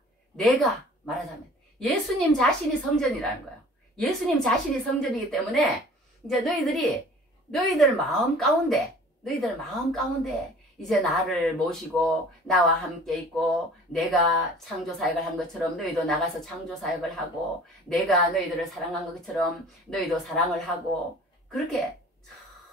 내가 말하자면 예수님 자신이 성전이라는 거예요. 예수님 자신이 성전이기 때문에 이제 너희들 마음 가운데 이제 나를 모시고 나와 함께 있고 내가 창조사역을 한 것처럼 너희도 나가서 창조사역을 하고 내가 너희들을 사랑한 것처럼 너희도 사랑을 하고 그렇게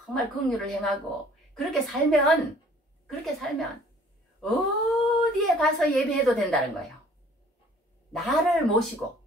정말 긍휼을 행하고 그렇게 살면 어디에 가서 예배해도 된다는 거예요. 나를 모시고.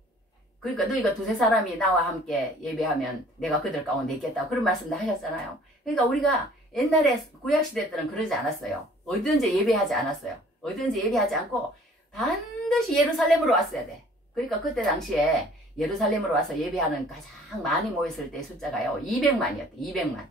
그러니까 너희가 두세 사람이 나와 함께 예배하면 내가 그들 가운데 있겠다고 그런 말씀도 하셨잖아요. 그러니까 우리가 옛날에 구약시대 때는 그러지 않았어요. 어디든지 예배하지 않았어요. 어디든지 예배하지 않고 반드시 예루살렘으로 왔어야 돼. 그러니까 그때 당시에 예루살렘으로 와서 예배하는 가장 많이 모였을 때 숫자가요 200만이었대.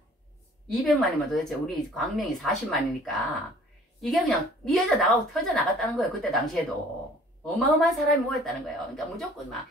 200만이면 도대체 우리 광명이 40만이니까 이게 그냥 미어져 나가고 터져 나갔다는 거예요. 그때 당시에도 어마어마한 사람이 모였다는 거예요. 그러니까 무조건 막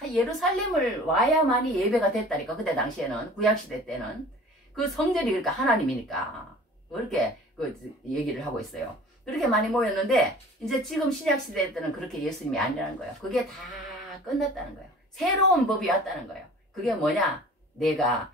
다 예루살렘을 와야만이 예배가 됐다니까. 그때 당시에는 구약시대 때는 그 성전이 그러니까 하나님이니까 그렇게 그 얘기를 하고 있어요. 그렇게 많이 모였는데 이제 지금 신약시대 때는 그렇게 예수님이 아니라는 거예요. 그게 다 끝났다는 거예요. 새로운 법이 왔다는 거예요. 그게 뭐냐? 내가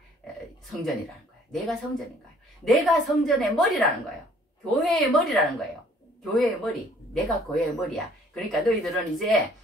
성전이라는 거예요. 내가 성전인 거예요. 내가 성전의 머리라는 거예요. 교회의 머리라는 거예요. 교회의 머리. 내가 교회의 머리야. 그러니까 너희들은 이제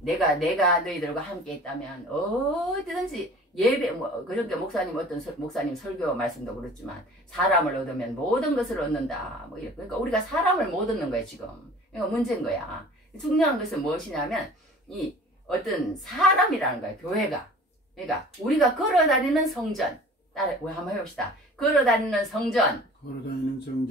내가 너희들과 함께 있다면 어디든지 예배 그렇게 어떤 목사님 설교 말씀도 그렇지만 사람을 얻으면 모든 것을 얻는다. 뭐 이렇게. 그러니까 우리가 사람을 못 얻는 거예요 지금. 그러니까 문제인 거야. 중요한 것은 무엇이냐면 이 어떤 사람이라는 거예요. 교회가. 그러니까 우리가 걸어다니는 성전. 따라 한번 해봅시다. 걸어다니는 성전.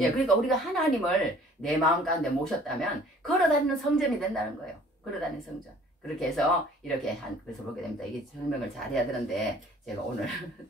예, 그러니까 우리가 하나님을 내 마음 가운데 모셨다면 걸어다니는 성전이 된다는 거예요. 걸어다니는 성전. 그렇게 해서 이렇게 그래서 보게 됩니다. 이게 설명을 잘 해야 되는데 제가 오늘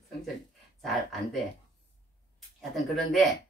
성전 잘 안 돼. 하여튼 그런데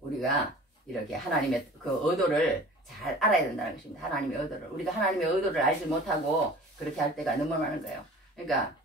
우리가 이렇게 하나님의 그 의도를 잘 알아야 된다는 것입니다. 하나님의 의도를. 우리가 하나님의 의도를 알지 못하고 그렇게 할 때가 너무 많은 거예요. 그러니까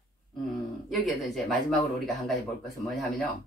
여기에도 이제 마지막으로 우리가 한 가지 볼 것은 뭐냐면요.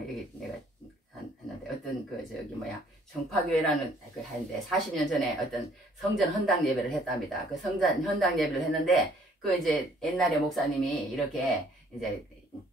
여기 내가 했는데 어떤 정파교회라는 그 하는데 40년 전에 어떤 성전 헌당 예배를 했답니다. 그 성전 헌당 예배를 했는데 그 이제 옛날에 목사님이 이렇게 이제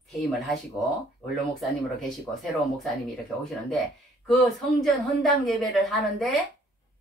퇴임을 하시고 원로 목사님으로 계시고 새로운 목사님이 이렇게 오시는데 그 성전 헌당 예배를 하는데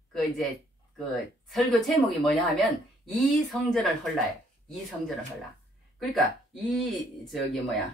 그 이제 그 설교 제목이 뭐냐 하면 이 성전을 헐라요. 이 성전을 헐라. 그러니까 이 성전을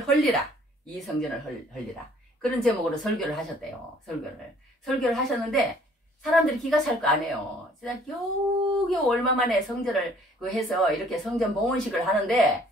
헐리라. 이 성전을 헐리라. 그런 제목으로 설교를 하셨대요. 설교를 하셨는데 사람들이 기가 찰 거 아니에요. 진짜 겨우겨우 얼마 만에 성전을 해서 이렇게 성전 봉헌식을 하는데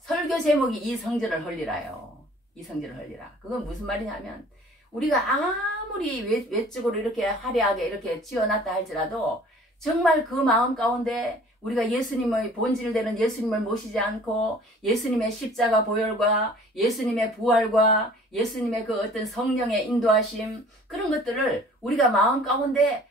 설교 제목이 이 성전을 헐리라요. 이 성전을 헐리라. 그건 무슨 말이냐면 우리가 아무리 외적으로 이렇게 화려하게 이렇게 지어놨다 할지라도 정말 그 마음 가운데 우리가 예수님의 본질 되는 예수님을 모시지 않고 예수님의 십자가 보혈과 예수님의 부활과 예수님의 그 어떤 성령의 인도하심 그런 것들을 우리가 마음 가운데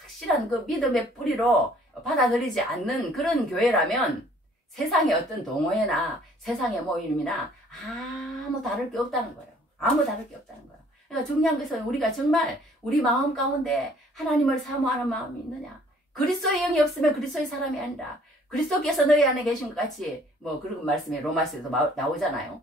확실한 그 믿음의 뿌리로 받아들이지 않는 그런 교회라면 세상의 어떤 동호회나 세상의 모임이나 아무 다를 게 없다는 거예요. 아무 다를 게 없다는 거예요. 그러니까 중요한 것은 우리가 정말 우리 마음 가운데 하나님을 사모하는 마음이 있느냐. 그리스도의 영이 없으면 그리스도의 사람이 아니라 그리스도께서 너희 안에 계신 것 같이 뭐 그런 말씀이 로마서에도 나오잖아요.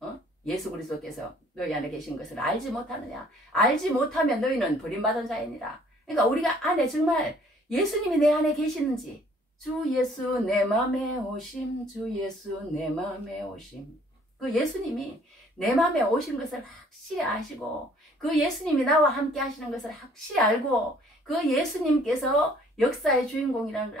예수 그리스도께서 너희 안에 계신 것을 알지 못하느냐. 알지 못하면 너희는 버림받은 자이니라. 그러니까 우리가 안에 정말 예수님이 내 안에 계시는지 주 예수 내 맘에 오심 주 예수 내 맘에 오심 그 예수님이 내 맘에 오신 것을 확실히 아시고 그 예수님이 나와 함께 하시는 것을 확실히 알고 그 예수님께서 역사의 주인공이라는 걸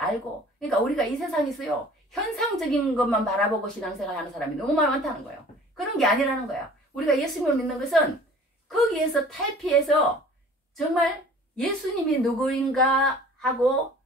알고 그러니까 우리가 이 세상에서요 현상적인 것만 바라보고 신앙생활하는 사람이 너무 많다는 거예요. 그런 게 아니라는 거예요. 우리가 예수님을 믿는 것은 거기에서 탈피해서 정말 예수님이 누구인가 하고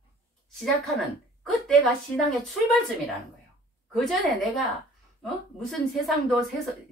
시작하는 그때가 신앙의 출발점이라는 거예요. 그 전에 내가 무슨 세상도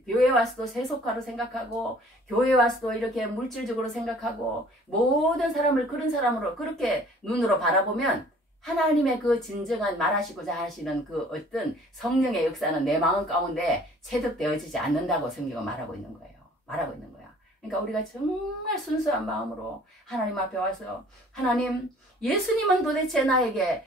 교회 와서도 세속화로 생각하고 교회 와서도 이렇게 물질적으로 생각하고 모든 사람을 그런 사람으로 그렇게 눈으로 바라보면 하나님의 그 진정한 말하시고자 하시는 그 어떤 성령의 역사는 내 마음 가운데 체득되어지지 않는다고 성경은 말하고 있는 거예요. 말하고 있는 거야. 그러니까 우리가 정말 순수한 마음으로 하나님 앞에 와서 하나님 예수님은 도대체 나에게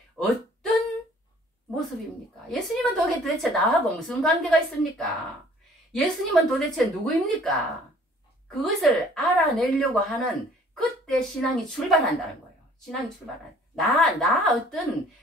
어떤 모습입니까? 예수님은 도대체 나하고 무슨 관계가 있습니까? 예수님은 도대체 누구입니까? 그것을 알아내려고 하는 그때 신앙이 출발한다는 거예요. 신앙이 출발한.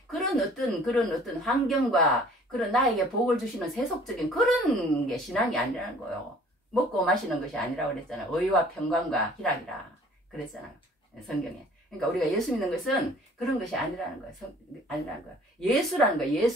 그런 어떤 환경과 그런 나에게 복을 주시는 세속적인 그런 게 신앙이 아니라는 거예요. 먹고 마시는 것이 아니라고 그랬잖아요. 의와 평강과 희락이라 그랬잖아요. 성경에. 그러니까 우리가 예수 믿는 것은 그런 것이 아니라는 거예요. 아니라는 거예요. 예수라는 거예요.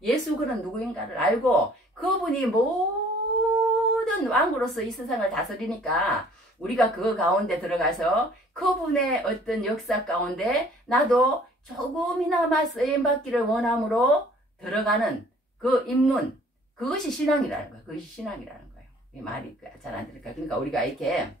예수 그런 누구인가를 알고 그분이 모든 왕으로서 이 세상을 다스리니까 우리가 그 가운데 들어가서 그분의 어떤 역사 가운데 나도 조금이나마 쓰임받기를 원함으로 들어가는 그 입문, 그것이 신앙이라는 거예요. 그것이 신앙이라는 거예요. 이 말이 잘 안 들을까. 그러니까 우리가 이렇게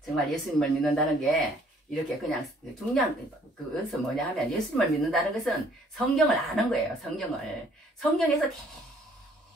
정말 예수님을 믿는다는 게 이렇게 그냥 중요한 그것은 뭐냐 하면 예수님을 믿는다는 것은 성경을 아는 거예요. 성경에서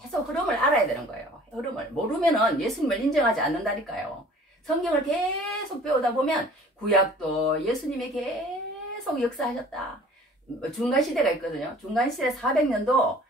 계속 흐름을 알아야 되는 거예요. 흐름을 모르면은 예수님을 인정하지 않는다니까요. 성경을 계속 배우다 보면 구약도 예수님이 계속 역사하셨다. 중간시대가 있거든요. 중간시대 400년도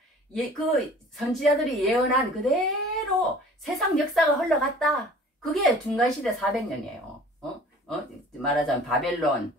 그 선지자들이 예언한 그대로 세상 역사가 흘러갔다. 그게 중간시대 400년이에요. 말하자면 바벨론,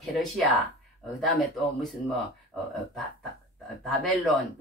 페르시아, 그 다음에 또 무슨 바벨론,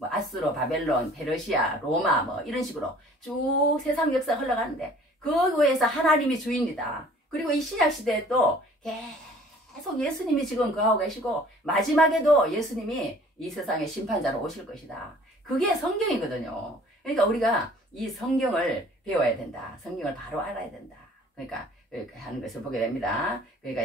아수로, 바벨론, 페르시아, 로마, 이런 식으로 쭉 세상 역사가 흘러가는데, 그거에서 하나님이 주인이다. 그리고 이 신약시대에 또 계속 예수님이 지금 거하고 계시고, 마지막에도 예수님이 이 세상의 심판자로 오실 것이다. 그게 성경이거든요. 그러니까 우리가 이 성경을 배워야 된다. 성경을 바로 알아야 된다. 그러니까 하는 것을 보게 됩니다. 그러니까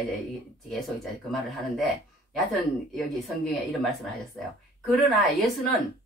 이제 계속 이제 그 말을 하는데, 여하튼 여기 성경에 이런 말씀을 하셨어요. 그러나 예수는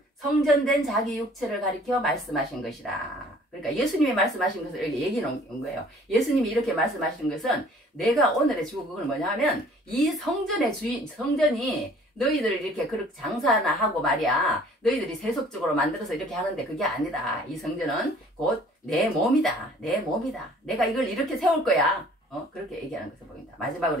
성전된 자기 육체를 가리켜 말씀하신 것이라. 그러니까 예수님이 말씀하신 것을 여기 얘기해 놓은 거예요. 예수님이 이렇게 말씀하신 것은 내가 오늘의 주곡은 뭐냐 하면 이 성전의 성전이 너희들 이렇게 그렇게 장사나 하고 말이야. 너희들이 세속적으로 만들어서 이렇게 하는데 그게 아니다. 이 성전은 곧 내 몸이다. 내 몸이다. 내가 이걸 이렇게 세울 거야. 그렇게 얘기하는 것을 보인다. 마지막으로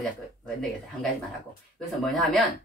한 가지만 하고. 그래서 뭐냐 하면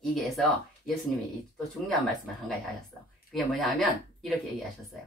이게서 예수님이 또 중요한 말씀을 한 가지 하셨어. 그게 뭐냐 하면 이렇게 얘기하셨어요.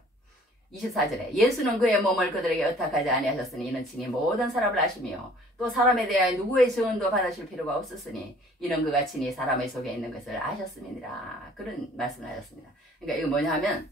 24절에 예수는 그의 몸을 그들에게 의탁하지 아니하셨으니 이는 친히 모든 사람을 아시며 또 사람에 대하여 누구의 증언도 받으실 필요가 없었으니 이는 그가 친히 사람의 속에 있는 것을 아셨음이니라. 그런 말씀을 하셨습니다. 그러니까 이거 뭐냐 하면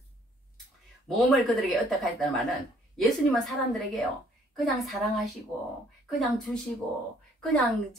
몸을 그들에게 의탁하셨다는 말은 예수님은 사람들에게요 그냥 사랑하시고 그냥 주시고 그냥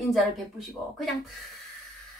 인자를 베푸시고 그냥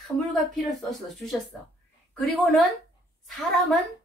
다 물과 피를 쏟아서 주셨어. 그리고는 사람은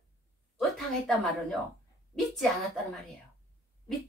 의탁했단 말은요 믿지 않았다는 말이에요.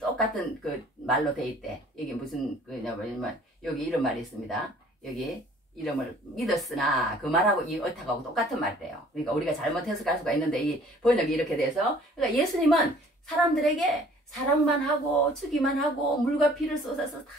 똑같은 그 말로 돼 있대. 여기 무슨 뭐냐면 여기 이런 말이 있습니다. 여기 이름을 믿었으나 그 말하고 이 의탁하고 똑같은 말이래요. 그러니까 우리가 잘못 해석할 수가 있는데 이 번역이 이렇게 돼서 그러니까 예수님은 사람들에게 사랑만 하고 주기만 하고 물과 피를 쏟아서 다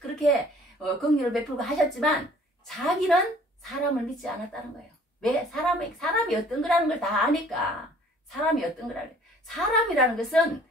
그렇게 긍휼을 베풀고 하셨지만 자기는 사람을 믿지 않았다는 거예요. 왜? 사람이 어떤 거라는 걸 다 아니까. 사람이 어떤 거라는 거예요. 사람이라는 것은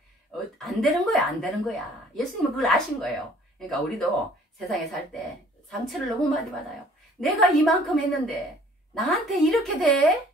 안 되는 거야. 안 되는 거야. 예수님은 그걸 아신 거예요. 그러니까 우리도 세상에 살 때 상처를 너무 많이 받아요. 내가 이만큼 했는데 나한테 이렇게 돼?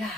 야,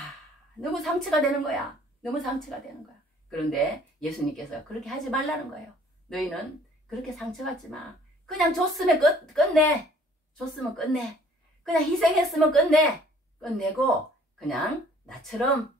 너무 상처가 되는 거야. 너무 상처가 되는 거야. 그런데 예수님께서 그렇게 하지 말라는 거예요. 너희는 그렇게 상처받지 마. 그냥 줬으면 끝내. 줬으면 끝내. 그냥 희생했으면 끝내고 그냥 나처럼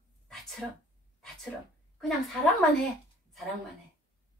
그냥 사랑만 해.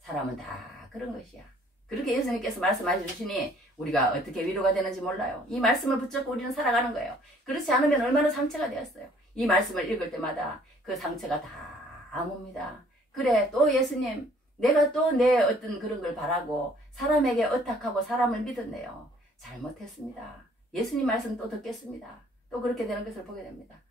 사람은 다 그런 것이야. 그렇게 예수님께서 말씀하셔 주시니 우리가 어떻게 위로가 되는지 몰라요. 이 말씀을 붙잡고 우리는 살아가는 거예요. 그렇지 않으면 얼마나 상처가 되었어요. 이 말씀을 읽을 때마다 그 상처가 다 아뭅니다. 그래 또 예수님 내가 또 내 어떤 그런 걸 바라고 사람에게 의탁하고 사람을 믿었네요. 잘못했습니다. 예수님 말씀 또 듣겠습니다. 또 그렇게 되는 것을 보게 됩니다.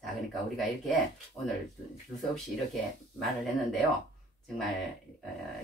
자, 그러니까 우리가 이렇게 오늘 두서없이 이렇게 말을 했는데요. 정말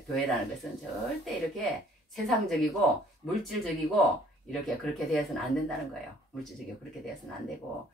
교회라는 것은 절대 이렇게 세상적이고 물질적이고 이렇게 그렇게 되어서는 안 된다는 거예요. 물질적이고 그렇게 되어서는 안 되고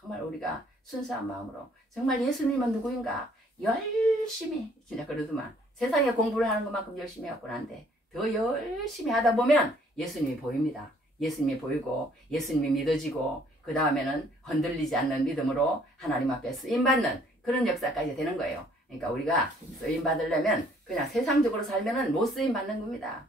정말 우리가 순수한 마음으로 정말 예수님은 누구인가 열심히 진짜 그러더만 세상에 공부를 하는 것만큼 열심히 해갖고는 안 돼. 더 열심히 하다 보면 예수님이 보입니다. 예수님이 보이고 예수님이 믿어지고 그 다음에는 흔들리지 않는 믿음으로 하나님 앞에 쓰임받는 그런 역사까지 되는 거예요. 그러니까 우리가 쓰임받으려면 그냥 세상적으로 살면은 못 쓰임 받는 겁니다.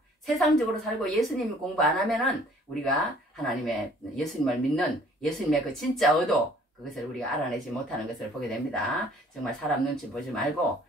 세상적으로 살고 예수님 공부 안 하면은 우리가 하나님의 예수님을 믿는 예수님의 그 진짜 의도 그것을 우리가 알아내지 못하는 것을 보게 됩니다. 정말 사람 눈치 보지 말고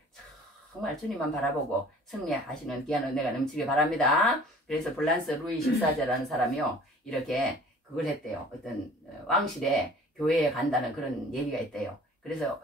정말 주님만 바라보고 승리하시는 귀한 은혜가 넘치길 바랍니다. 그래서 블란스 루이 14세라는 사람이요 이렇게 그걸 했대요. 어떤 왕실에 교회에 간다는 그런 얘기가 있대요. 그래서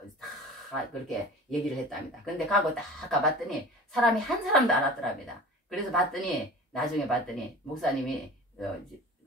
다 그렇게 얘기를 했답니다. 근데 가고 딱 가봤더니 사람이 한 사람도 안 왔더랍니다. 그래서 봤더니 나중에 봤더니 목사님이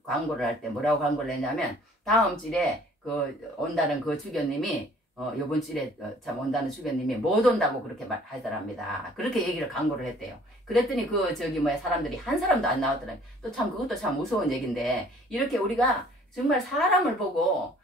광고를 할 때 뭐라고 광고를 했냐면 다음 주에 그 온다는 그 주교님이 요번 주에 참 온다는 주교님이 못 온다고 그렇게 하더랍니다. 그렇게 얘기를 광고를 했대요. 그랬더니 사람들이 한 사람도 안 나왔더라고요. 또 참 그것도 참 무서운 얘기인데 이렇게 우리가 정말 사람을 보고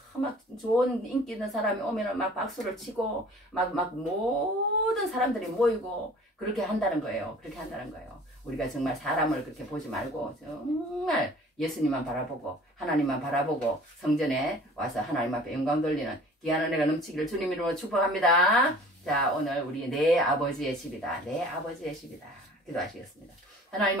막 좋은 인기 있는 사람이 오면은 막 박수를 치고 막 모든 사람들이 모이고 그렇게 한다는 거예요. 그렇게 한다는 거예요. 우리가 정말 사람을 그렇게 보지 말고 정말 예수님만 바라보고 하나님만 바라보고 성전에 와서 하나님 앞에 영광 돌리는 귀한 은혜가 넘치기를 주님 이름으로 축복합니다. 자, 오늘 우리 내 아버지의 집이다. 내 아버지의 집이다. 기도하시겠습니다. 하나님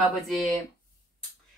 아버지,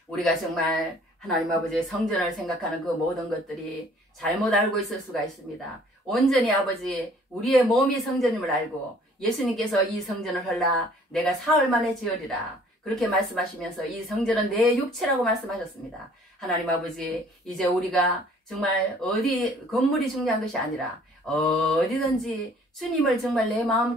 우리가 정말 하나님 아버지의 성전을 생각하는 그 모든 것들이 잘못 알고 있을 수가 있습니다. 온전히 아버지, 우리의 몸이 성전임을 알고 예수님께서 이 성전을 헐라 내가 사흘 만에 지으리라 그렇게 말씀하시면서 이 성전은 내 육체라고 말씀하셨습니다. 하나님 아버지, 이제 우리가 정말 어디 건물이 중요한 것이 아니라 어디든지 주님을 정말 내 마음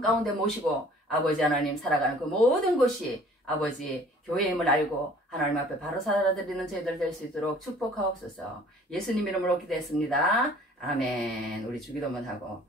가운데 모시고 아버지 하나님 살아가는 그 모든 곳이 아버지 교회임을 알고 하나님 앞에 바로 살아드리는 저희들 될 수 있도록 축복하옵소서. 예수님 이름으로 기도했습니다. 아멘. 우리 주기도문 하고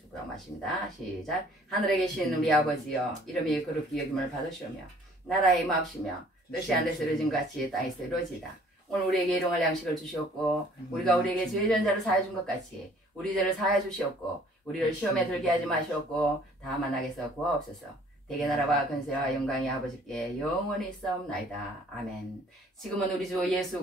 축복하십니다. 시작. 하늘에 계신 우리 아버지여, 이름이 거룩히 여김을 받으시오며 나라의 임하옵시며 뜻이 하늘에서 이루어진 같이 땅에서 이루어지이다. 오늘 우리에게 일용할 양식을 주시옵고 우리가 우리에게 죄 지은 자를 사하여 준 것 같이 우리 죄를 사하여 주시옵고 우리를 시험에 들게 하지 마시옵고 다만 악에서 구하옵소서. 대개 나라와 근세와 영광이 아버지께 영원히 있사옵나이다. 아멘. 지금은 우리 주 예수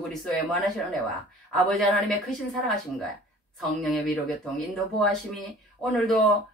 그리스도의 무한하신 은혜와 아버지 하나님의 크신 사랑하심과 성령의 위로 교통 인도 보호하심이 오늘도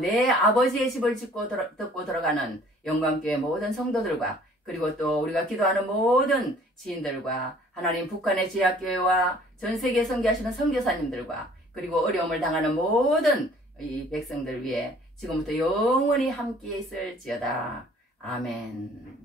내 아버지의 집을 듣고 들어가는 영광교회 모든 성도들과 그리고 또 우리가 기도하는 모든 지인들과 하나님 북한의 지하교회와 전세계 선교하시는 선교사님들과 그리고 어려움을 당하는 모든 이 백성들 위해 지금부터 영원히 함께 있을지어다. 아멘.